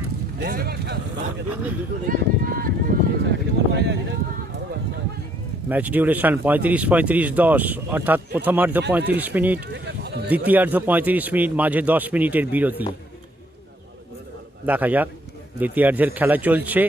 ম্যাচ ডিউরেশন 35-10, অর্থাৎ প্রথমার্ধ 35 মিনিট, দ্বিতীয়ার্ধ 35 মিনিট, মাঝে 10 মিনিটের বিরতি। দেখা যাক, দ্বিতীয়ার্ধের খেলা চলছে।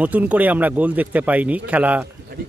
নতুন করে আমরা গোল দেখতে পাইনি। খেলা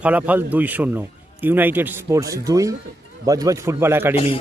ফলাফল 2-0, United sports 2, Budge Budge football academy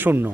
0।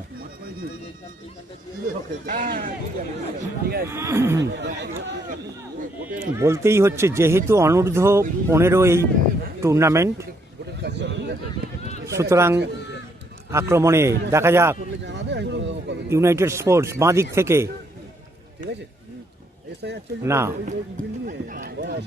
বলতেই হচ্ছে যেহেতু অনূর্ধ্ব 15 এই টুর্নামেন্ট, সুতরাং আক্রমণে দেখা যাক ইউনাইটেড স্পোর্টস বাঁ দিক থেকে। না,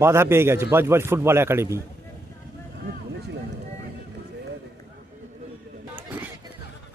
বাধা পেয়ে গেছে বজবজ ফুটবল একাডেমি।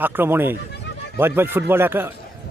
আক্রমণে বজবজ ফুটবল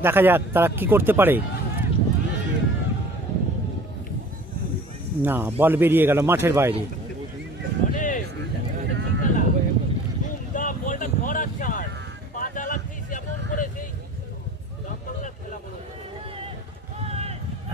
দেখা যাক তারা কি করতে পারে। না, বল বেরিয়ে গেল মাঠের বাইরে।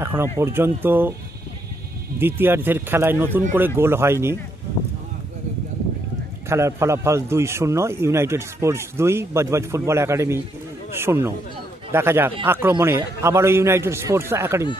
এখনো পর্যন্ত দ্বিতীয়ার্ধের খেলায় নতুন করে গোল হয়নি। খেলার ফলাফল 2-0, United sports 2, Budge Budge football academy 0। দেখা যাক আক্রমণে আবারও ইউনাইটেড স্পোর্টস একাডেমি।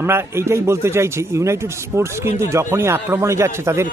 আমরা এইটাই বলতে চাইছি, ইউনাইটেড স্পোর্টস কিন্তু যখনই আক্রমণে যাচ্ছে তাদের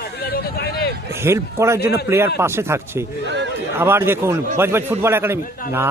হেল্প করার জন্য প্লেয়ার পাশে থাকছে। আবার দেখুন বজবজ ফুটবল একাডেমি। না,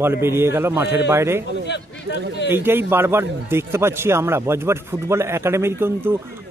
বল বেরিয়ে গেল মাঠের বাইরে। এইটাই বারবার দেখতে পাচ্ছি আমরা, বজবজ ফুটবল একাডেমির কিন্তু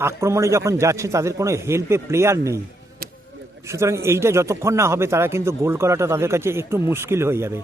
আক্রমণে যখন যাচ্ছে তাদের কোনো হেল্পে প্লেয়ার নেই। সুতরাং এইটা যতক্ষণ না হবে তারা কিন্তু গোল করাটা তাদের কাছে একটু মুশকিল হয়ে যাবে।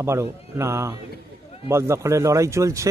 আবারও না, বল দখলের লড়াই চলছে।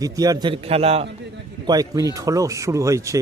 দ্বিতীয়ার্ধের খেলা কয়েক মিনিট হলো শুরু হয়েছে।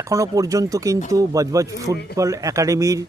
এখনও পর্যন্ত কিন্তু বজবজ ফুটবল একাডেমির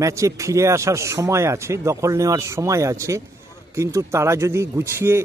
ম্যাচে ফিরে আসার সময় আছে, দখল নেওয়ার সময় আছে। কিন্তু তারা যদি গুছিয়ে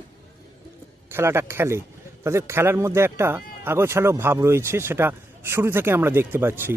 খেলাটা খেলে, তাদের খেলার মধ্যে একটা আগোছালো ভাব রয়েছে, সেটা শুরু থেকে আমরা দেখতে পাচ্ছি।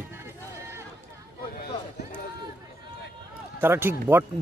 তারা ঠিক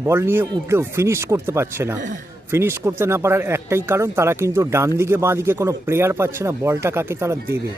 বল নিয়ে উঠলেও ফিনিশ করতে পারছে না। ফিনিশ করতে না পারার একটাই কারণ, তারা কিন্তু ডান দিকে বাঁ দিকে কোনো প্লেয়ার পাচ্ছে না, বলটা কাকে তারা দেবে,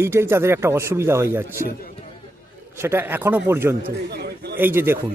এইটাই তাদের একটা অসুবিধা হয়ে যাচ্ছে। সেটা এখনও পর্যন্ত এই যে দেখুন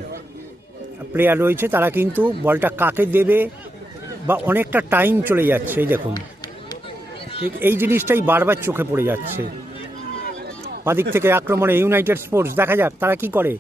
প্লেয়ার রয়েছে, তারা কিন্তু বলটা কাকে দেবে বা অনেকটা টাইম চলে যাচ্ছে। এই দেখুন, ঠিক এই জিনিসটাই বারবার চোখে পড়ে যাচ্ছে। বাঁ দিক থেকে আক্রমণে ইউনাইটেড স্পোর্টস, দেখা যাক তারা কি করে।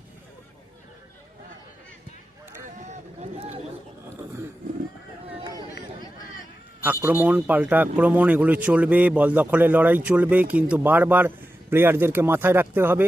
আক্রমণ পাল্টা আক্রমণ এগুলো চলবে, বল দখলের লড়াই চলবে, কিন্তু বারবার প্লেয়ারদেরকে মাথায় রাখতে হবে,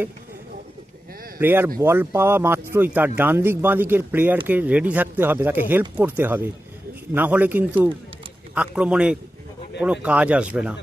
প্লেয়ার বল পাওয়া মাত্রই তার ডান দিক বাঁ দিকের প্লেয়ারকে রেডি থাকতে হবে, তাকে হেল্প করতে হবে, না হলে কিন্তু আক্রমণে কোনো কাজ আসবে না।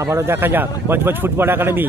আবারও দেখা যাক বজবজ ফুটবল একাডেমি।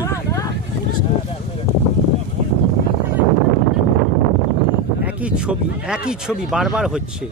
একই ছবি বারবার হচ্ছে।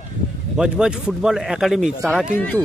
বজবজ ফুটবল একাডেমি তারা কিন্তু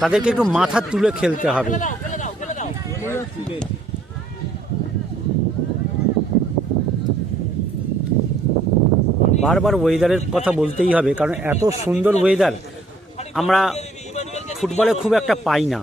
তাদেরকে একটু মাথা তুলে খেলতে হবে। বারবার ওয়েদারের কথা বলতেই হবে, কারণ এত সুন্দর ওয়েদার, আমরা ফুটবলে খুব একটা পাই না,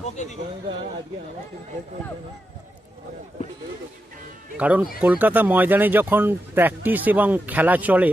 কারণ কলকাতা ময়দানে যখন প্র্যাকটিস এবং খেলা চলে,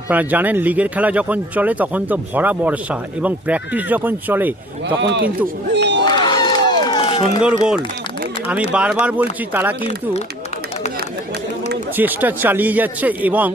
আপনারা জানেন লিগের খেলা যখন চলে তখন তো ভরা বর্ষা, এবং প্র্যাকটিস যখন চলে তখন কিন্তু সুন্দর গোল। আমি বারবার বলছি তারা কিন্তু চেষ্টা চালিয়ে যাচ্ছে এবং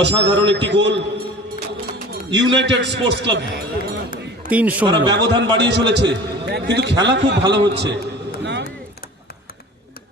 অসাধারণ একটি গোল ইউনাইটেড স্পোর্টস ক্লাব 3-0 তারা ব্যবধান বাড়িয়ে চলেছে, কিন্তু খেলা খুব ভালো হচ্ছে।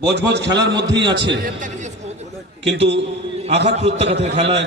বজবজ খেলার মধ্যেই আছে, কিন্তু আঘাত প্রত্যাঘাতের খেলায়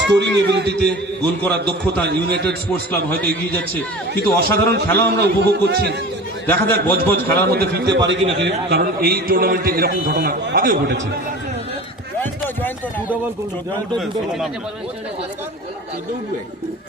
স্কোরিং এবিলিটিতে গোল করার দক্ষতা ইউনাইটেড স্পোর্টস ক্লাব হয়তো এগিয়ে যাচ্ছে, কিন্তু অসাধারণ খেলা আমরা উপভোগ করছি। দেখা যাক বজবজ খেলার মধ্যে ফিরতে পারে কিনা, কারণ এই টুর্নামেন্টে এরকম ঘটনা আগেও ঘটেছে।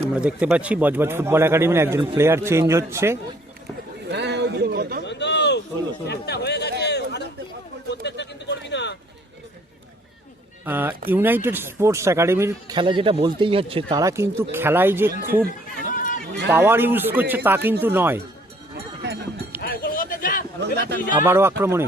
আমরা দেখতে পাচ্ছি বজবজ ফুটবল একাডেমির একজন প্লেয়ার চেঞ্জ হচ্ছে। ইউনাইটেড স্পোর্টস একাডেমির খেলা যেটা বলতেই হচ্ছে, তারা কিন্তু খেলায় যে খুব পাওয়ার ইউজ করছে তা কিন্তু নয়। আবারও আক্রমণে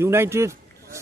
ইউনাইটেড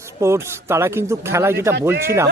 স্পোর্টস, তারা কিন্তু খেলায় যেটা বলছিলাম,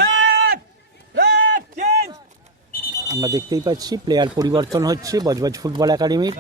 আমরা দেখতেই পাচ্ছি প্লেয়ার পরিবর্তন হচ্ছে বজবজ ফুটবল একাডেমির।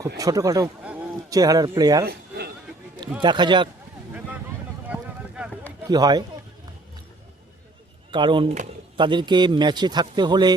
খুব ছোটোখাটো চেহারার প্লেয়ার, দেখা যাক কি হয়, কারণ তাদেরকে ম্যাচে থাকতে হলে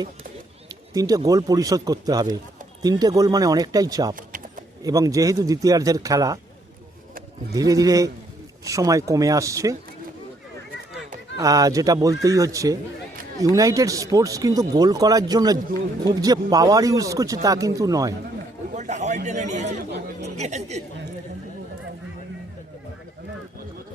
3টে গোল পরিশোধ করতে হবে। 3টে গোল মানে অনেকটাই চাপ, এবং যেহেতু দ্বিতীয়ার্ধের খেলা ধীরে ধীরে সময় কমে আসছে, যেটা বলতেই হচ্ছে ইউনাইটেড স্পোর্টস কিন্তু গোল করার জন্য খুব যে পাওয়ার ইউজ করছে তা কিন্তু নয়।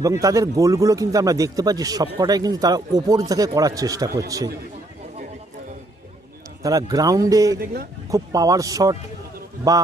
এবং তাদের গোলগুলো কিন্তু আমরা দেখতে পাচ্ছি সবকটাই কিন্তু তারা ওপর থেকে করার চেষ্টা করছে। তারা গ্রাউন্ডে খুব পাওয়ার শট বা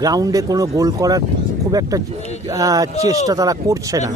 গ্রাউন্ডে কোনো গোল করার খুব একটা চেষ্টা তারা করছে না,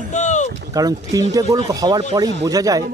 কারণ 3টে গোল হওয়ার পরেই বোঝা যায়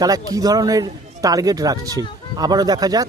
তারা কী ধরনের টার্গেট রাখছে। আবারও দেখা যাক,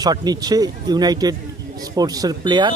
শট নিচ্ছে ইউনাইটেড স্পোর্টসের প্লেয়ার।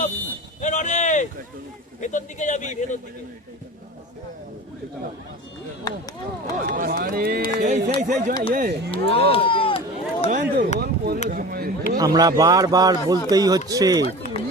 আমরা বারবার বলতেই হচ্ছে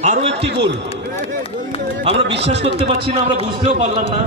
আরো একটি গোল, আমরা বিশ্বাস করতে পারছি না, আমরা বুঝতেও পারলাম না,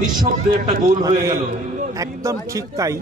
নিঃশব্দে একটা গোল হয়ে গেল। একদম ঠিক তাই।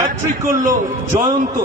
হ্যাট্রিক করলো জয়ন্ত,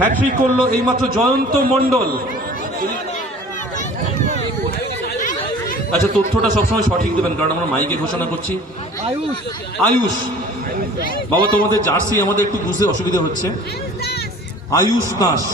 হ্যাট্রিক করলো এইমাত্র জয়ন্ত মণ্ডল। আচ্ছা, তথ্যটা সবসময় সঠিক দেবেন, কারণ আমরা মাইকে ঘোষণা করছি। আয়ুষ বাবা, তোমাদের জার্সি আমাদের একটু বুঝতে অসুবিধা হচ্ছে। আয়ুষ দাস।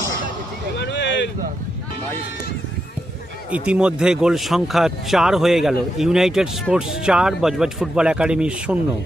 ইতিমধ্যে গোল সংখ্যা 4 হয়ে গেল। United Sports 4, Budge Budge football academy 0।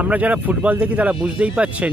আমরা যারা ফুটবল দেখি তারা বুঝতেই পাচ্ছেন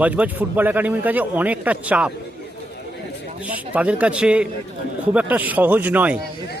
বজবজ ফুটবল একাডেমির কাছে অনেকটা চাপ, তাদের কাছে খুব একটা সহজ নয়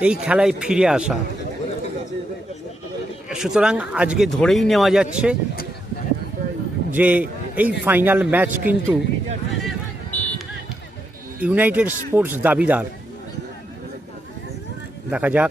এই খেলায় ফিরে আসা। সুতরাং আজকে ধরেই নেওয়া যাচ্ছে যে এই ফাইনাল ম্যাচ কিন্তু ইউনাইটেড স্পোর্টস দাবিদার। দেখা যাক।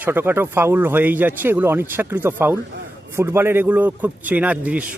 ছোটোখাটো ফাউল হয়েই যাচ্ছে, এগুলো অনিচ্ছাকৃত ফাউল। ফুটবলের এগুলো খুব চেনা দৃশ্য,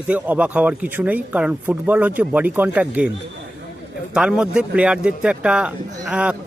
এতে অবাক হওয়ার কিছু নেই, কারণ ফুটবল হচ্ছে বডি কন্ট্যাক্ট গেম। তার মধ্যে প্লেয়ারদের তো একটা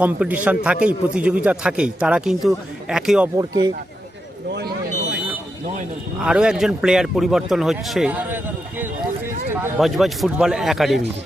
কম্পিটিশান থাকেই, প্রতিযোগিতা থাকেই, তারা কিন্তু একে অপরকে। আরও একজন প্লেয়ার পরিবর্তন হচ্ছে বজবজ ফুটবল একাডেমির।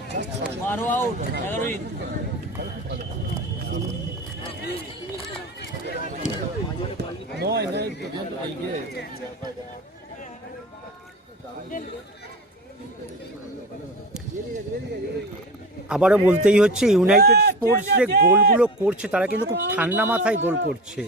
আবারও বলতেই হচ্ছে ইউনাইটেড স্পোর্টস যে গোলগুলো করছে তারা কিন্তু খুব ঠান্ডা মাথায় গোল করছে।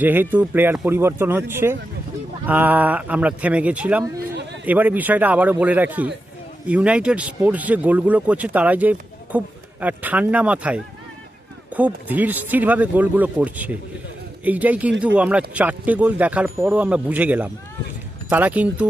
যেহেতু প্লেয়ার পরিবর্তন হচ্ছে আমরা থেমে গেছিলাম। এবারে বিষয়টা আবারও বলে রাখি ইউনাইটেড স্পোর্টস যে গোলগুলো করছে তারা যে খুব ঠান্ডা মাথায় খুব ধীর স্থিরভাবে গোলগুলো করছে, এইটাই কিন্তু আমরা 4টে গোল দেখার পরও আমরা বুঝে গেলাম তারা কিন্তু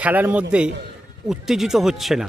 খেলার মধ্যে উত্তেজিত হচ্ছে না।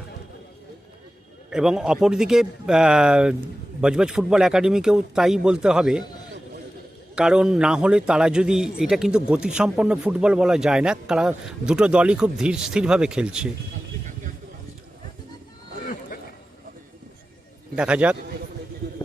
এবং অপরদিকে বজবজ ফুটবল একাডেমিকেও তাই বলতে হবে, কারণ না হলে তারা যদি, এটা কিন্তু গতিসম্পন্ন ফুটবল বলা যায় না, তারা দুটো দলই খুব ধীর স্থিরভাবে খেলছে। দেখা যাক,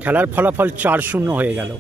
খেলার ফলাফল 4-0 হয়ে গেল।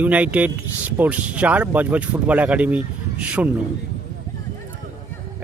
United Sports 4, Budge Budge football academy 0।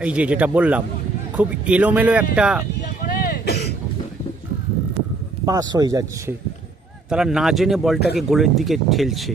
এই যেটা বললাম, খুব এলোমেলো একটা পাস হয়ে যাচ্ছে, তারা না জেনে বলটাকে গোলের দিকে ঠেলছে।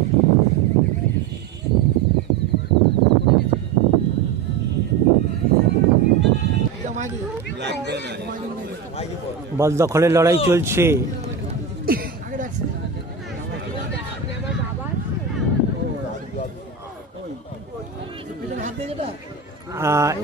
বল দখলের লড়াই চলছে।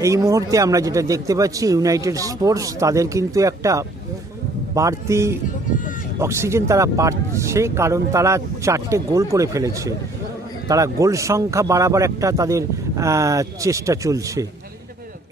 এই মুহূর্তে আমরা যেটা দেখতে পাচ্ছি, ইউনাইটেড স্পোর্টস তাদের কিন্তু একটা বাড়তি অক্সিজেন তারা পাচ্ছে, কারণ তারা 4টে গোল করে ফেলেছে। তারা গোল সংখ্যা বাড়াবার একটা তাদের চেষ্টা চলছে,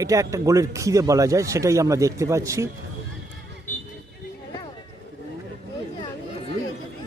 এটা একটা গোলের খিদে বলা যায়, সেটাই আমরা দেখতে পাচ্ছি।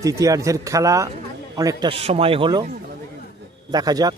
তৃতীয়ার্ধের খেলা অনেকটা সময় হলো, দেখা যাক,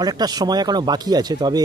অনেকটা সময় এখনো বাকি আছে। তবে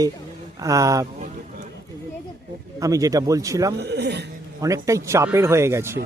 আমি যেটা বলছিলাম, অনেকটাই চাপের হয়ে গেছে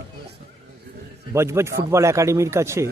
বজবজ ফুটবল একাডেমির কাছে।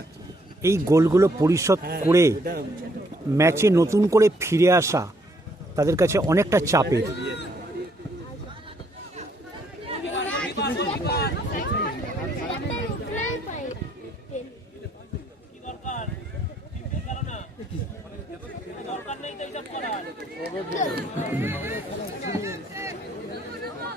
এই গোলগুলো পরিশোধ করে ম্যাচে নতুন করে ফিরে আসা তাদের কাছে অনেকটা চাপের।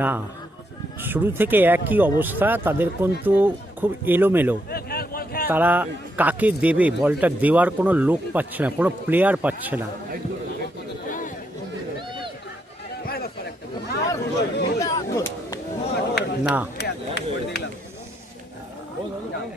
না, শুরু থেকে একই অবস্থা, তাদের কিন্তু খুব এলোমেলো। তারা কাকে দেবে বলটা দেওয়ার কোনো লোক পাচ্ছে না, কোনো প্লেয়ার পাচ্ছে না। না,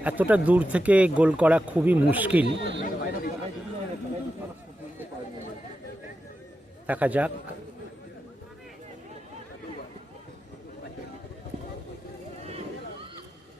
এতটা দূর থেকে গোল করা খুবই মুশকিল। দেখা যাক,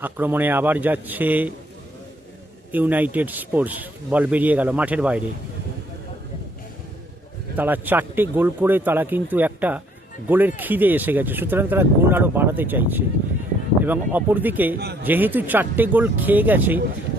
আক্রমণে আবার যাচ্ছে ইউনাইটেড স্পোর্টস। বল বেরিয়ে গেল মাঠের বাইরে। তারা 4টে গোল করে তারা কিন্তু একটা গোলের খিদে এসে গেছে, সুতরাং তারা গোল আরও বাড়াতে চাইছে। এবং অপরদিকে যেহেতু 4টে গোল খেয়ে গেছে,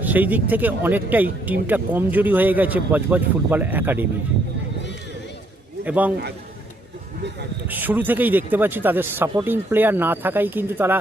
সেই দিক থেকে অনেকটাই টিমটা কমজোরি হয়ে গেছে বজবজ ফুটবল একাডেমি। এবং শুরু থেকেই দেখতে পাচ্ছি তাদের সাপোর্টিং প্লেয়ার না থাকায় কিন্তু তারা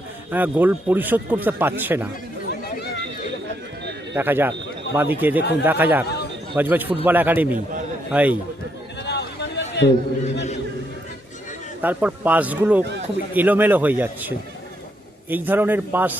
গোল পরিশোধ করতে পারছে না। দেখা যাক, বাঁদিকে দেখুন, দেখা যাক বজবজ ফুটবল একাডেমি। এই তারপর পাসগুলো খুব এলোমেলো হয়ে যাচ্ছে। এই ধরনের পাস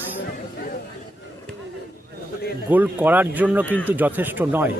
গোল করার জন্য কিন্তু যথেষ্ট নয়।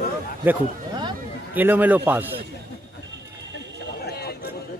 দেখুন, এলোমেলো পাস,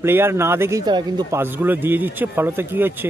প্লেয়ার না দেখেই তারা কিন্তু পাসগুলো দিয়ে দিচ্ছে, ফলত কী হচ্ছে,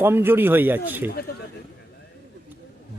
কমজোরি হয়ে যাচ্ছে,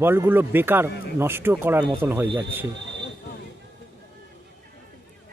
বলগুলো বেকার নষ্ট করার মতন হয়ে যাচ্ছে।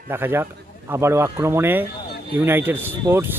দেখা যাক, আবারও আক্রমণে ইউনাইটেড স্পোর্টস।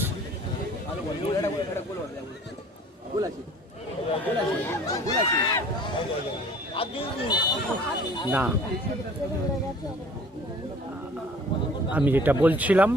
না, আমি যেটা বলছিলাম,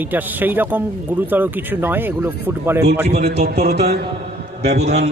এইটা সেই রকম গুরুতর কিছু নয়, এগুলো ফুটবলের। গোলকিপারের তৎপরতায় ব্যবধান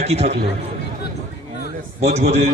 একই থাকলো। বজবজের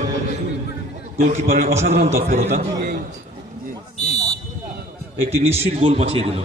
গোলকিপারের অসাধারণ তৎপরতা একটি নিশ্চিত গোল বাঁচিয়ে দিল।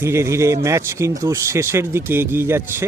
ধীরে ধীরে ম্যাচ কিন্তু শেষের দিকে এগিয়ে যাচ্ছে।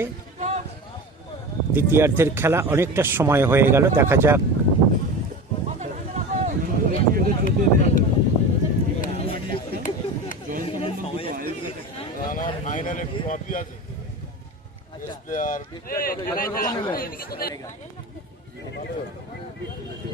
দ্বিতীয়ার্ধের খেলা অনেকটা সময় হয়ে গেল, দেখা যাক।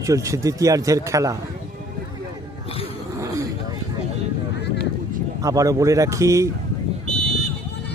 চলছে দ্বিতীয়ার্ধের খেলা। আবারও বলে রাখি,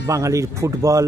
বাঙালির ফুটবল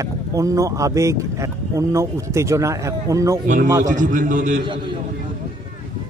এক অন্য আবেগ, এক অন্য উত্তেজনা, এক অন্য উন্মাদনা।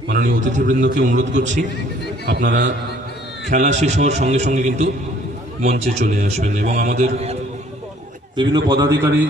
মাননীয় অতিথিবৃন্দকে অনুরোধ করছি, আপনারা খেলা শেষ হওয়ার সঙ্গে সঙ্গে কিন্তু মঞ্চে চলে আসবেন এবং আমাদের বিভিন্ন পদাধিকারী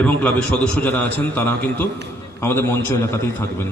এবং ক্লাবের সদস্য যারা আছেন তারা কিন্তু আমাদের মঞ্চ এলাকাতেই থাকবেন।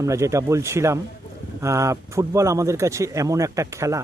আমরা যেটা বলছিলাম, ফুটবল আমাদের কাছে এমন একটা খেলা,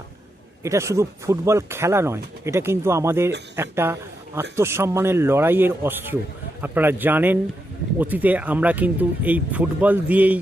এটা শুধু ফুটবল খেলা নয়, এটা কিন্তু আমাদের একটা আত্মসম্মানের লড়াইয়ের অস্ত্র। আপনারা জানেন, অতীতে আমরা কিন্তু এই ফুটবল দিয়েই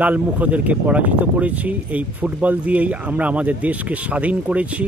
লালমুখদেরকে পরাজিত করেছি, এই ফুটবল দিয়েই আমরা আমাদের দেশকে স্বাধীন করেছি,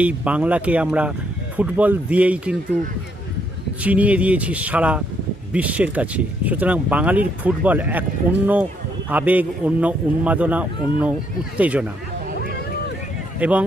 এই বাংলাকে আমরা ফুটবল দিয়েই কিন্তু চিনিয়ে দিয়েছি সারা বিশ্বের কাছে। সুতরাং বাঙালির ফুটবল এক অন্য আবেগ, অন্য উন্মাদনা, অন্য উত্তেজনা। এবং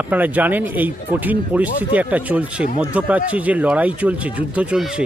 আপনারা জানেন, এই কঠিন পরিস্থিতি একটা চলছে, মধ্যপ্রাচ্যে যে লড়াই চলছে, যুদ্ধ চলছে,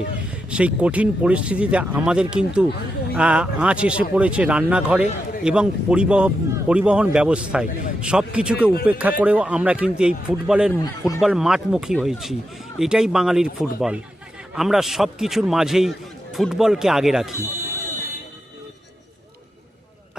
সেই কঠিন পরিস্থিতিতে আমাদের কিন্তু আঁচ এসে পড়েছে রান্নাঘরে এবং পরিবহন ব্যবস্থায়। সব কিছুকে উপেক্ষা করেও আমরা কিন্তু এই ফুটবল মাঠমুখী হয়েছি। এটাই বাঙালির ফুটবল। আমরা সব কিছুর মাঝেই ফুটবলকে আগে রাখি।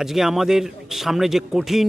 আজকে আমাদের সামনে যে কঠিন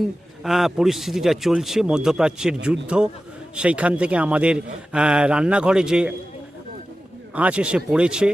পরিস্থিতিটা চলছে, মধ্যপ্রাচ্যের যুদ্ধ, সেইখান থেকে আমাদের রান্নাঘরে যে আঁচ এসে পড়েছে,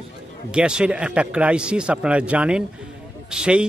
গ্যাসের একটা ক্রাইসিস আপনারা জানেন, সেই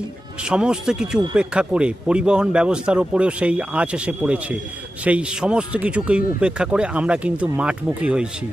সমস্ত কিছু উপেক্ষা করে পরিবহন ব্যবস্থার ওপরেও সেই আঁচ এসে পড়েছে। সেই সমস্ত কিছুকেই উপেক্ষা করে আমরা কিন্তু মাঠমুখী হয়েছি।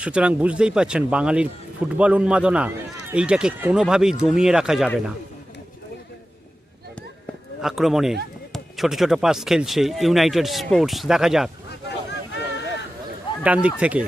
সুতরাং বুঝতেই পাচ্ছেন, বাঙালির ফুটবল উন্মাদনা এইটাকে কোনোভাবেই দমিয়ে রাখা যাবে না। আক্রমণে ছোট ছোট পাস খেলছে ইউনাইটেড স্পোর্টস, দেখা যাক ডান দিক থেকে,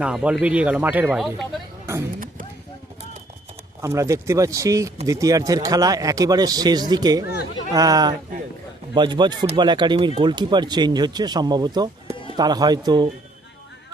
না, বল বেরিয়ে গেল মাঠের বাইরে। আমরা দেখতে পাচ্ছি দ্বিতীয়ার্ধের খেলা একেবারে শেষ দিকে বজবজ ফুটবল একাডেমির গোলকিপার চেঞ্জ হচ্ছে, সম্ভবত তার হয়তো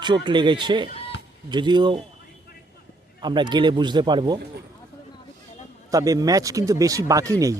চোট লেগেছে, যদিও আমরা গেলে বুঝতে পারবো। তবে ম্যাচ কিন্তু বেশি বাকি নেই,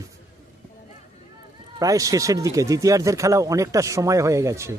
প্রায় শেষের দিকে, দ্বিতীয়ার্ধের খেলা অনেকটা সময় হয়ে গেছে।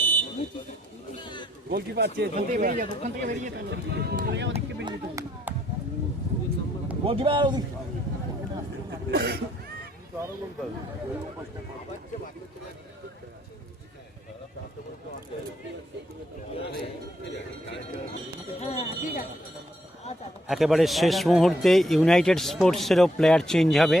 একেবারে শেষ মুহূর্তে ইউনাইটেড স্পোর্টসেরও প্লেয়ার চেঞ্জ হবে।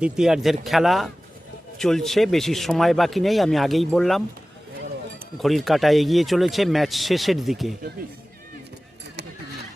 দ্বিতীয়ার্ধের খেলা চলছে, বেশি সময় বাকি নেই, আমি আগেই বললাম। ঘড়ির কাঁটা এগিয়ে চলেছে, ম্যাচ শেষের দিকে।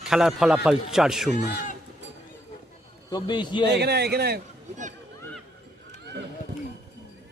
খেলার ফলাফল 4-0।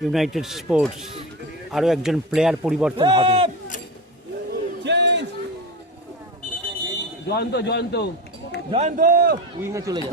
ইউনাইটেড স্পোর্টস, আরও একজন প্লেয়ার পরিবর্তন হবে। জয়ন্ত উইংয়ে চলে যা।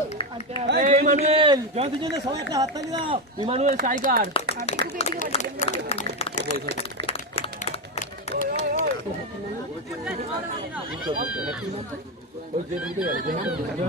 ইমানুয়েল, জয়ন্তের জন্য সবাই একটা হাততালি দাও। Emmanuel striker.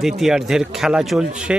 দ্বিতীয়ার্ধের খেলা চলছে,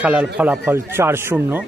খেলার ফলাফল 4-0।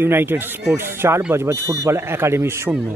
United Sports 4, Budge Budge football academy 0।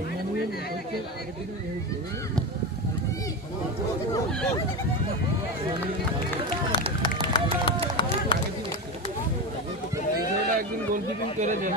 একদিন গোলকিপিং করে দেন,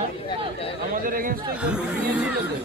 আমাদের এগেইনস্টে গোলকিপিং ছিল তো।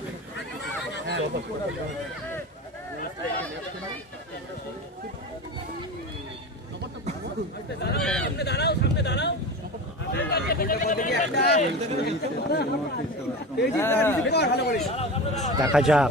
দেখা যাক,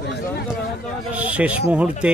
শেষ মুহূর্তে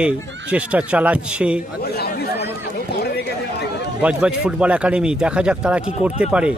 চেষ্টা চালাচ্ছে বজবজ ফুটবল একাডেমি। দেখা যাক তারা কি করতে পারে,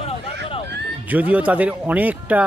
যদিও তাদের অনেকটা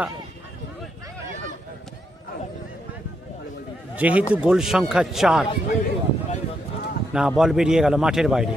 যেহেতু গোল সংখ্যা 4, না বল বেরিয়ে গেল মাঠের বাইরে।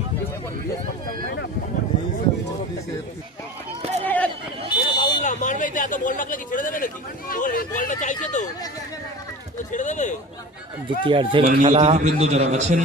দ্বিতীয়ার্ধের মাননীয় খেলা অতিথিবৃন্দ যারা আছেন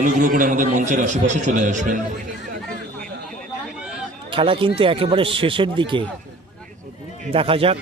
অনুগ্রহ করে আমাদের মঞ্চের আশেপাশে চলে আসবেন। খেলা কিন্তু একেবারে শেষের দিকে। দেখা যাক,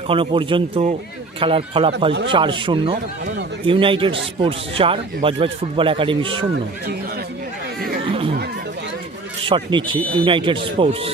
এখনো পর্যন্ত খেলার ফলাফল 4-0, United Sports 4, Budge Budge football academy 0। Shot নিচ্ছে United Sports.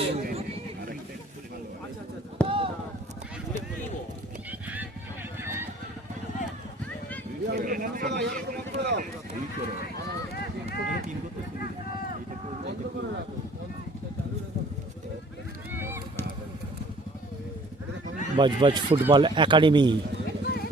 Budge Budge football Academy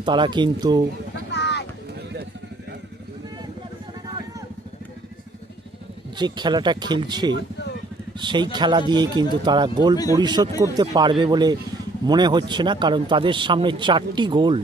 তারা কিন্তু যে খেলাটা খেলছে সেই খেলা দিয়ে কিন্তু তারা গোল পরিশোধ করতে পারবে বলে মনে হচ্ছে না, কারণ তাদের সামনে 4টি গোল,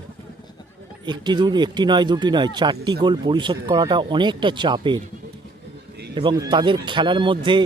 একটি নয় দুটি নয় 4টি গোল পরিশোধ করাটা অনেকটা চাপের, এবং তাদের খেলার মধ্যে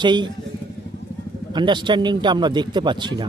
সেই আন্ডারস্ট্যান্ডিংটা আমরা দেখতে পাচ্ছি না।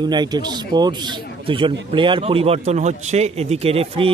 ইউনাইটেড স্পোর্টস দুজন প্লেয়ার পরিবর্তন হচ্ছে। এদিকে রেফারি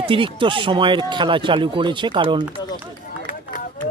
অতিরিক্ত সময়ের খেলা চালু করেছে, কারণ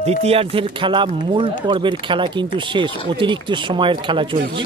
দ্বিতীয়ার্ধের খেলা, মূল পর্বের খেলা কিন্তু শেষ, অতিরিক্ত সময়ের খেলা চলছে।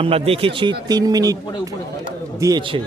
আমরা দেখেছি 3 মিনিট দিয়েছে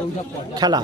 খেলা,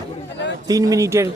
3 মিনিটের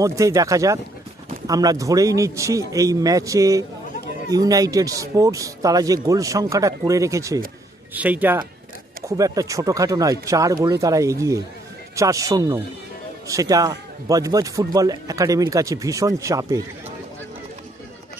মধ্যে দেখা যাক। আমরা ধরেই নিচ্ছি এই ম্যাচে ইউনাইটেড স্পোর্টস তারা যে গোল সংখ্যাটা করে রেখেছে সেইটা খুব একটা ছোটোখাটো নয়, 4 গোলে তারা এগিয়ে, 4-0। সেটা বজবজ ফুটবল একাডেমির কাছে ভীষণ চাপের।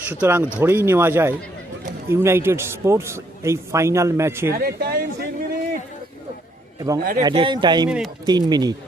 সুতরাং ধরেই নেওয়া যায় ইউনাইটেড স্পোর্টস এই ফাইনাল ম্যাচের, এবং অ্যাডেড টাইম 3 মিনিট।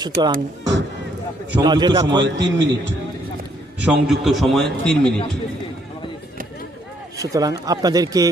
সুতরাং সংযুক্ত সময় 3 মিনিট, সংযুক্ত সময় 3 মিনিট। সুতরাং আপনাদেরকে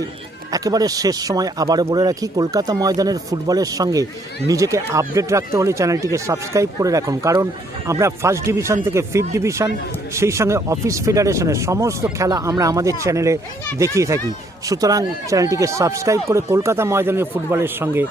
একেবারে শেষ সময় আবারও বলে রাখি, কলকাতা ময়দানের ফুটবলের সঙ্গে নিজেকে আপডেট রাখতে হলে চ্যানেলটিকে সাবস্ক্রাইব করে রাখুন, কারণ আমরা 1st ডিভিশন থেকে 5th ডিভিশন, সেই সঙ্গে অফিস ফেডারেশনের সমস্ত খেলা আমরা আমাদের চ্যানেলে দেখিয়ে থাকি। সুতরাং চ্যানেলটিকে সাবস্ক্রাইব করে কলকাতা ময়দানের ফুটবলের সঙ্গে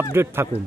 আপডেট থাকুন।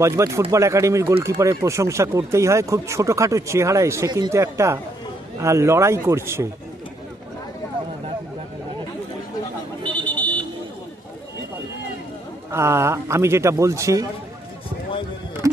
বজবজ ফুটবল একাডেমির গোলকিপারের প্রশংসা করতেই হয়, খুব ছোটোখাটো চেহারায় সে কিন্তু একটা লড়াই করছে। আমি যেটা বলছি,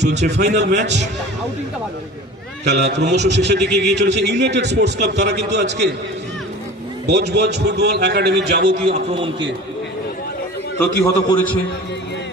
চলছে ফাইনাল ম্যাচ, খেলা ক্রমশ শেষের দিকে এগিয়ে চলেছে। ইউনাইটেড স্পোর্টস ক্লাব তারা কিন্তু আজকে বজবজ ফুটবল একাডেমির যাবতীয় আক্রমণকে প্রতিহত করেছে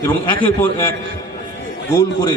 এবং একের পর এক গোল করে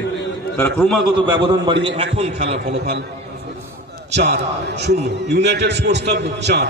তারা ক্রমাগত ব্যবধান বাড়িয়ে এখন খেলার ফলাফল 4-0, United Sports club 4,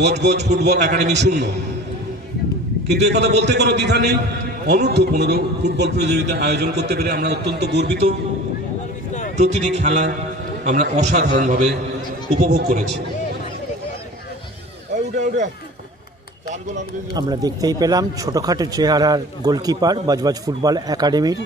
Budge Budge football academy 0। কিন্তু একথা বলতে কোনো দ্বিধা নেই, অনূর্ধ্ব 15 ফুটবল প্রতিযোগিতা আয়োজন করতে পেরে আমরা অত্যন্ত গর্বিত। প্রতিটি খেলা আমরা অসাধারণভাবে উপভোগ করেছি। আমরা দেখতেই পেলাম ছোটোখাটো চেহারার গোলকিপার বজবজ ফুটবল একাডেমির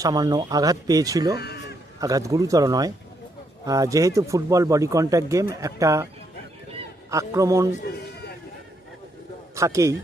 সামান্য আঘাত পেয়েছিল, আঘাত গুরুতর নয়। যেহেতু ফুটবল বডি কন্ট্যাক্ট গেম, একটা আক্রমণ থাকেই।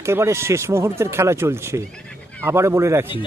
একেবারে শেষ মুহূর্তের খেলা চলছে, আবারও বলে রাখি।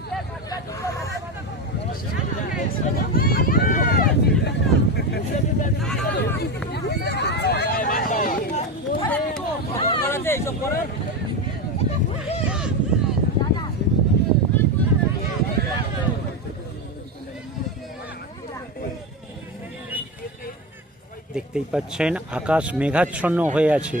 দেখতেই পাচ্ছেন আকাশ মেঘাচ্ছন্ন হয়ে আছে,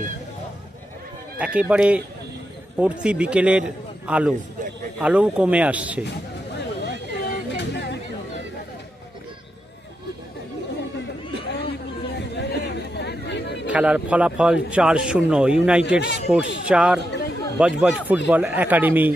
একেবারে পড়তি বিকেলের আলোও কমে আসছে। খেলার ফলাফল 4-0, United Sports 4, Budge Budge football academy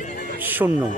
0।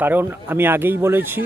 কারণ আমি আগেই বলেছি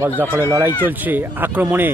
বল দখলে লড়াই চলছে, আক্রমণে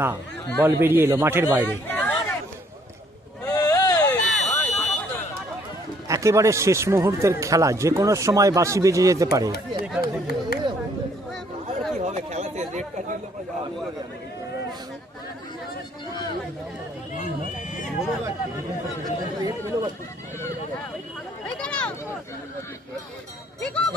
না, বল বেরিয়ে এলো মাঠের বাইরে। একেবারে শেষ মুহূর্তের খেলা, যে কোনো সময় বাঁশি বেজে যেতে পারে।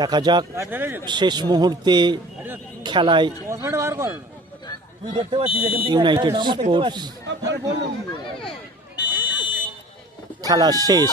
দেখা যাক শেষ মুহূর্তে খেলায় ইউনাইটেড স্পোর্টস খেলা শেষ।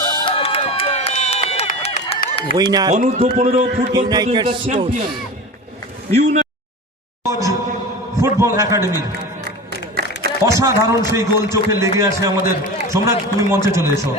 উইনার অনূর্ধ্ব 15 ফুটবল ইউনাইটেড প্রতিযোগিতার স্পোর্টস। চ্যাম্পিয়ন ইউনাইটেড ফুটবল একাডেমির। অসাধারণ সেই গোল চোখে লেগে আসে আমাদের। সম্রাট, তুমি মঞ্চে চলে এসো।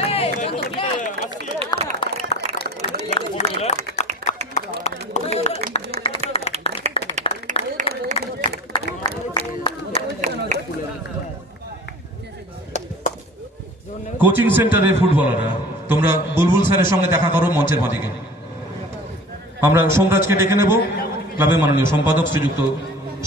কোচিং সেন্টারের ফুটবলাররা, তোমরা বুলবুল স্যারের সঙ্গে দেখা করো মঞ্চের মাঝিকে। আমরা সোমরাজকে ডেকে নেব। ক্লাবের মাননীয় সম্পাদক শ্রীযুক্ত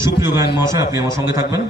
সুপ্রিয় গায়ন মহাশয়, আপনি আমার সঙ্গে থাকবেন।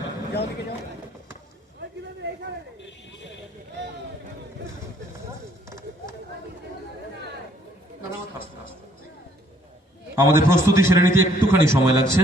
আমাদের প্রস্তুতি সেরে নিতে একটুখানি সময় লাগছে।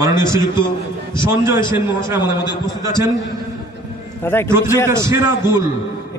মাননীয় শ্রীযুক্ত সঞ্জয় সেন মহাশয় আমাদের মধ্যে উপস্থিত আছেন। দাদা একটু প্রতিযোগিতার সেরা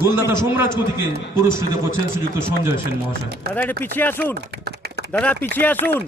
গোলদাতা সোমরাজ কতিকে পুরস্কৃত করছেন শ্রীযুক্ত সঞ্জয় সেন মহাশয়। দাদা একটু পিছিয়ে আসুন, দাদা পিছিয়ে আসুন।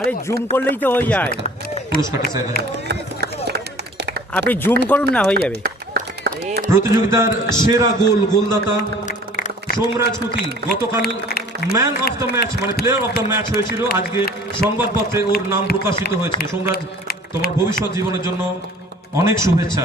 আরে জুম করলেই তো হয়ে যায়, পুরস্কারটা চাইলেন। আপনি জুম করুন না, হয়ে যাবে। প্রতিযোগিতার সেরা গোলদাতা সোমরাজ কতি গতকাল ম্যান অফ দ্য ম্যাচ মানে প্লেয়ার অফ দ্য ম্যাচ হয়েছিল। আজকে সংবাদপত্রে ওর নাম প্রকাশিত হয়েছে। সোমরাজ, তোমার ভবিষ্যৎ জীবনের জন্য অনেক শুভেচ্ছা।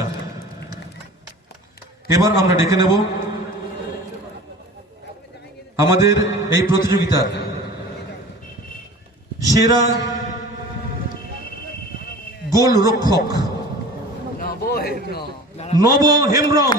এবার আমরা ডেকে নেব আমাদের এই প্রতিযোগিতার সেরা গোল রক্ষক নব হেমব্রম।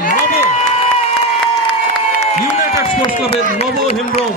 ইউনাইটেড স্পোর্টস ক্লাবের নব হেমব্রম।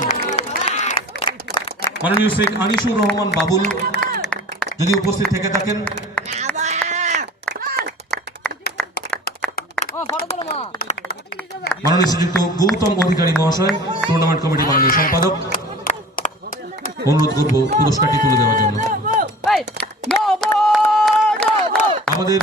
মাননীয় শেখ আনিসুর রহমান বাবুল যদি উপস্থিত থেকে থাকেন। মাননীয় শ্রীযুক্ত গৌতম অধিকারী মহাশয়, টুর্নামেন্ট কমিটি মাননীয় সম্পাদক, অনুরোধ করব পুরস্কারটি তুলে দেওয়ার জন্য। আমাদের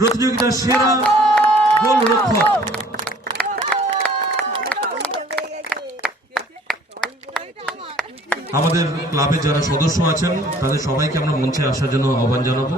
প্রতিযোগিতার সেরা গোল রক্ষক আমাদের ক্লাবের যারা সদস্য আছেন তাদের সবাইকে আমরা মঞ্চে আসার জন্য আহ্বান জানাবো।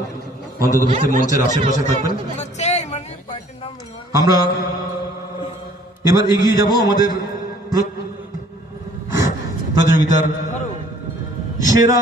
অন্ততপক্ষে মঞ্চের আশেপাশে থাকবেন। আমরা এবার এগিয়ে যাব আমাদের প্রতিযোগিতার সেরা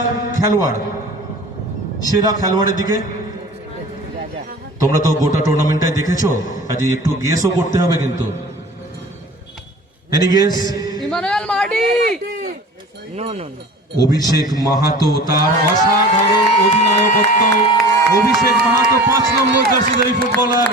খেলোয়াড়ের দিকে। তোমরা তো গোটা টুর্নামেন্টটাই দেখেছো, আজ একটু গেসও করতে হবে কিন্তু। Any guess? অভিষেক মাহাতো, তার অসাধারণ অধিনায়কত্ব। অভিষেক মাহাতো 5 নম্বর জার্সিধারী ফুটবলার।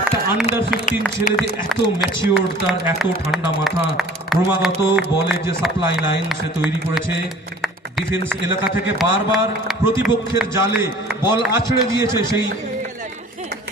একটা আন্ডার 15 ছেলেদের এত ম্যাচিওর, তার এত ঠান্ডা মাথা। ক্রমাগত বলের যে সাপ্লাই লাইন সে তৈরি করেছে। ডিফেন্স এলাকা থেকে বারবার প্রতিপক্ষের জালে বল আছড়ে দিয়েছে সেই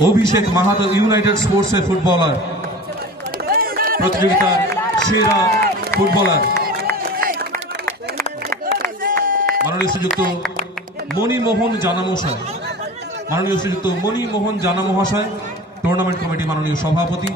অভিষেক মাহাতো, ইউনাইটেড স্পোর্টসের ফুটবলার। প্রতিযোগিতার সেরা ফুটবলার মাননীয় শ্রীযুক্ত মণিমোহন জানা মহাশয়, মাননীয় শ্রীযুক্ত মণিমোহন জানা মহাশয়, টুর্নামেন্ট কমিটি মাননীয় সভাপতি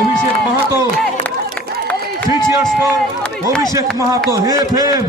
Abhishek Mahato, 3 cheers for Abhishek Mahato, hip hip.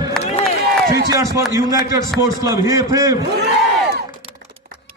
3 cheers for United Sports Club, hip hip.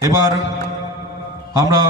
এবার আমরা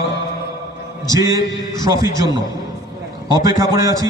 যে ট্রফির জন্য অপেক্ষা করে আছি,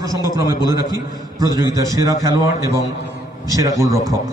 প্রসঙ্গক্রমে বলে রাখি প্রতিযোগিতার সেরা খেলোয়াড় এবং সেরা গোলরক্ষক।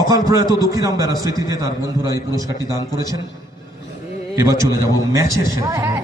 অকাল প্রয়াত দুঃখীরাম বেরার স্মৃতিতে তার বন্ধুরা এই পুরস্কারটি দান করেছেন। এবার চলে যাব ম্যাচের সেরা খেলোয়াড়।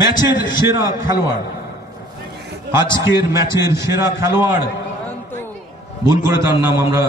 ম্যাচের সেরা খেলোয়াড়, আজকের ম্যাচের সেরা খেলোয়াড়, ভুল করে তার নাম আমরা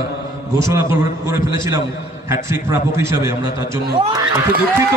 ঘোষণা করে ফেলেছিলাম হ্যাট্রিক প্রাপক হিসাবে, আমরা তার জন্য একটু দুঃখিত,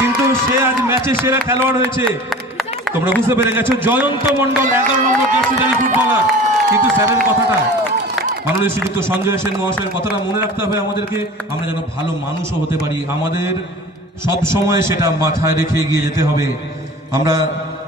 কিন্তু সে আজ ম্যাচের সেরা খেলোয়াড় হয়েছে। তোমরা বুঝতে পেরে গেছো, জয়ন্ত মন্ডল 11 নম্বর জার্সিধারী ফুটবলার। কিন্তু স্যারের কথাটা, মাননীয় শ্রীযুক্ত সঞ্জয় সেন মহাশয়ের কথাটা মনে রাখতে হবে আমাদেরকে, আমরা যেন ভালো মানুষও হতে পারি, আমাদের সব সময় সেটা মাথায় রেখে এগিয়ে যেতে হবে। আমরা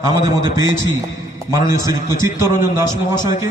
আমাদের মধ্যে পেয়েছি মাননীয় শ্রীযুক্ত চিত্তরঞ্জন দাস মহাশয়কে।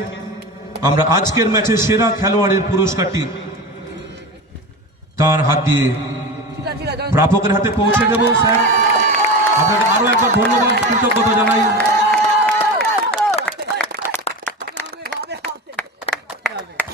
আমরা আজকের ম্যাচের সেরা খেলোয়াড়ের পুরস্কারটি তার হাত দিয়ে প্রাপকের হাতে পৌঁছে দেব। স্যার, আপনাকে আরো একবার ধন্যবাদ, কৃতজ্ঞতা জানাই।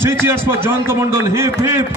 Three cheers for Jayanta Mondal, heap hip.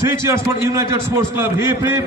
3 cheers for United Sports Club, hip heap.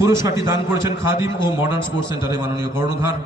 পুরস্কারটি দান করেছেন খাদিম ও মডার্ন স্পোর্টস সেন্টারের মাননীয় কর্ণধার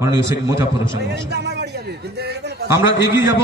মাননীয় শেখ মোজাফফর হোসেন মহাশয়। আমরা এগিয়ে যাব।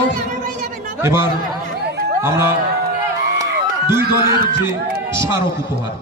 এবার আমরা দুই দলের যে স্মারক উপহার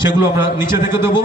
সেগুলো আমরা নিচে থেকে দেব।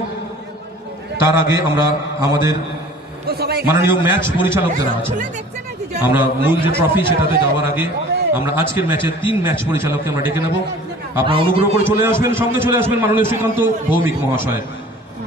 তার আগে আমরা আমাদের মাননীয় ম্যাচ পরিচালক যারা আছেন, আমরা মূল যে ট্রফি সেটাতে যাওয়ার আগে আমরা আজকের ম্যাচের 3 ম্যাচ পরিচালককে আমরা ডেকে নেব। আপনারা অনুগ্রহ করে চলে আসবেন, সঙ্গে চলে আসবেন মাননীয় শ্রীকান্ত ভৌমিক মহাশয়,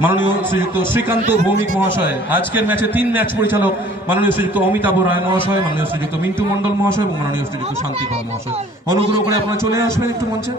মাননীয় শ্রীযুক্ত শ্রীকান্ত ভৌমিক মহাশয়। আজকের ম্যাচে 3 ম্যাচ পরিচালক মাননীয় শ্রীযুক্ত অমিতাভ রায় মহাশয়, মাননীয় শ্রীযুক্ত মিন্টু মন্ডল মহাশয় এবং মাননীয় শ্রীযুক্ত শান্তি পাল মহাশয়। অনুগ্রহ করে আপনারা চলে আসবেন একটু মঞ্চে।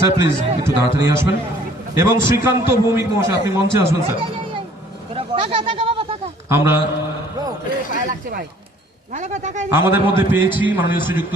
স্যার প্লিজ একটু তাড়াতাড়ি আসবেন। এবং শ্রীকান্ত ভৌমিক মহাশয়, আপনি মঞ্চে আসবেন স্যার। আমরা আমাদের মধ্যে পেয়েছি মাননীয় শ্রীযুক্ত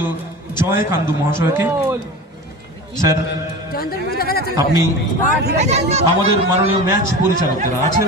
জয় কান্দু মহাশয়কে। স্যার, আপনি আমাদের মাননীয় ম্যাচ পরিচালক যারা আছেন,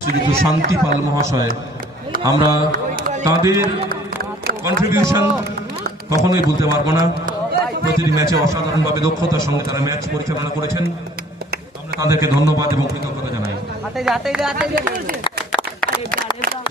শ্রীযুক্ত শান্তি পাল মহাশয়, আমরা তাদের কন্ট্রিবিউশন কখনোই বলতে পারবো না। প্রতিটি ম্যাচে অসাধারণভাবে দক্ষতার সঙ্গে তারা ম্যাচ পরিচালনা করেছেন। আমরা তাদেরকে ধন্যবাদ এবং কৃতজ্ঞতা জানাই।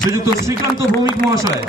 শ্রীযুক্ত শ্রীকান্ত ভৌমিক মহাশয়,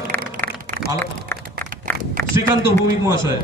শ্রীকান্ত ভৌমিক মহাশয়,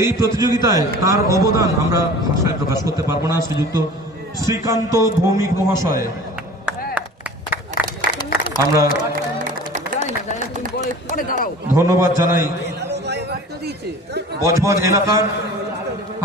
এই প্রতিযোগিতায় তার অবদান আমরা ভাষায় প্রকাশ করতে পারবো না। শ্রীযুক্ত শ্রীকান্ত ভৌমিক মহাশয়, আমরা ধন্যবাদ জানাই। বজবজ এলাকার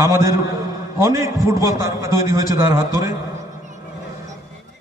আমাদের অনেক ফুটবল তারকা তৈরি হয়েছে তার হাত ধরে।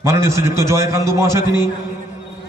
মাননীয় শ্রীযুক্ত জয়কান্দু মহাশয়, তিনি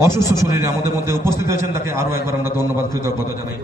অসুস্থ শরীরে আমাদের মধ্যে উপস্থিত হয়েছেন, তাকে আরো একবার আমরা ধন্যবাদ কৃতজ্ঞতা জানাই।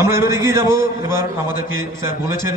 আমরা এবার এগিয়ে যাব। এবার আমাদেরকে স্যার বলেছেন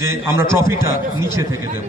যে আমরা ট্রফিটা নিচে থেকে দেব।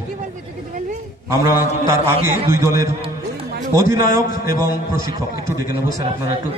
আমরা তার আগে দুই দলের অধিনায়ক এবং প্রশিক্ষক একটু ডেকে নেব। স্যার, আপনারা একটু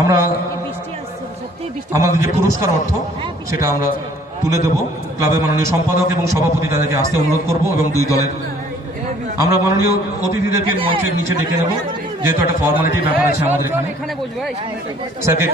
আমরা আমাদের যে পুরস্কার অর্থ সেটা আমরা তুলে দেব। ক্লাবের মাননীয় সম্পাদক এবং সভাপতি তাদেরকে আসতে অনুরোধ করব এবং দুই দলের আমরা মাননীয় অতিথিদেরকে মঞ্চের নিচে ডেকে নেব, যেহেতু একটা ফর্মালিটি ব্যাপার আছে আমাদের এখানে। স্যারকে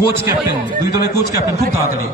কোচ ক্যাপ্টেন, দুই দলের কোচ ক্যাপ্টেন খুব তাড়াতাড়ি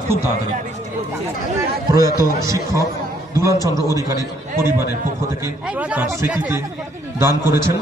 প্রয়াত শিক্ষক দুলাল চন্দ্র অধিকারী পরিবারের পক্ষ থেকে তার স্মৃতিতে দান করেছেন।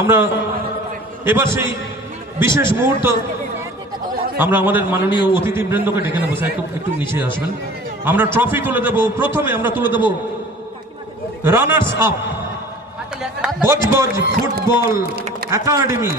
আমরা এবার সেই বিশেষ মুহূর্ত আমরা আমাদের মাননীয় অতিথিবৃন্দকে ডেকে নেবো। স্যার একটু নিচে আসবেন। আমরা ট্রফি তুলে দেবো। প্রথমে আমরা তুলে দেবো runners up Budge Budge football academy.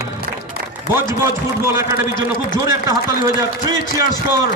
Budge Budge football একাডেমির জন্য খুব জোরে একটা হাততালি হয়ে যাক। 3 cheers for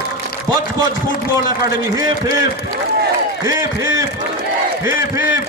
Budge Budge football academy. Hip hip hip hip hip hip.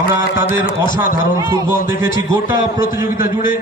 আমরা তাদের অসাধারণ ফুটবল দেখেছি গোটা প্রতিযোগিতা জুড়ে।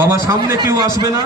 বাবা সামনে কেউ আসবে না,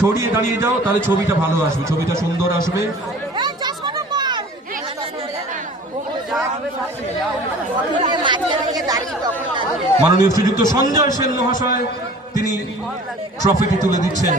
ছড়িয়ে দাঁড়িয়ে যাও, তাহলে ছবিটা ভালো আসবে, ছবিটা সুন্দর আসবে। মাননীয় শ্রীযুক্ত সঞ্জয় সেন মহাশয় তিনি ট্রফিটি তুলে দিচ্ছেন।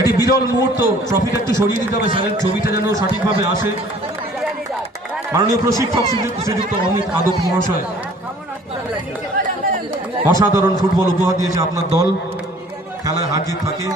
এটি বিরল মুহূর্ত, ট্রফিটা একটু সরিয়ে দিতে হবে স্যারের, ছবিটা যেন সঠিকভাবে আসে। মাননীয় প্রশিক্ষক শ্রীযুক্ত অমিত আদব মহাশয়, অসাধারণ ফুটবল উপহার দিয়েছে আপনার দল, খেলায় হার জিত থাকে।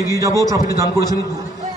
এগিয়ে যাবো, ট্রফিটি দান করেছেন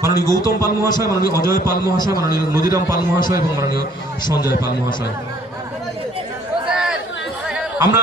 মাননীয় গৌতম পাল মহাশয়, মাননীয় অজয় পাল মহাশয়, মাননীয় নদীরাম পাল মহাশয় এবং মাননীয় সঞ্জয় পাল মহাশয়। আমরা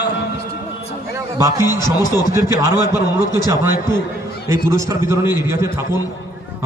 বাকি সমস্ত অতিথিদেরকে আরো একবার অনুরোধ করছি, আপনারা একটু এই পুরস্কার বিতরণী এরিয়াতে থাকুন,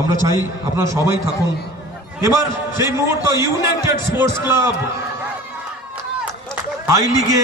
আমরা চাই আপনারা সবাই থাকুন। এবার সেই মুহূর্ত, ইউনাইটেড স্পোর্টস ক্লাব আই লিগে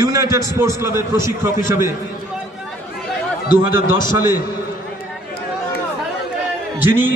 ইউনাইটেড স্পোর্টস ক্লাবের প্রশিক্ষক হিসাবে 2010 সালে যিনি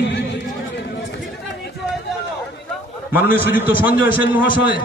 মাননীয় শ্রীযুক্ত সঞ্জয় সেন মহাশয়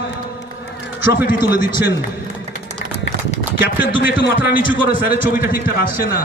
ট্রফিটি তুলে দিচ্ছেন। ক্যাপ্টেন তুমি একটু মাত্রা নিচু করে, স্যারের ছবিটা ঠিকঠাক আসছে না।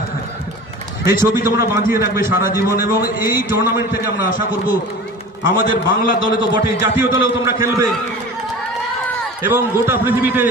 এই ছবি তোমরা বাঁধিয়ে রাখবে সারা জীবন, এবং এই টুর্নামেন্ট থেকে আমরা আশা করব আমাদের বাংলা দলে তো বটে, জাতীয় দলেও তোমরা খেলবে এবং গোটা পৃথিবীতে।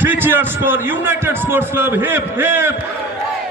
3 cheers for United Sports Club. Hip hip.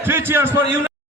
3 cheers for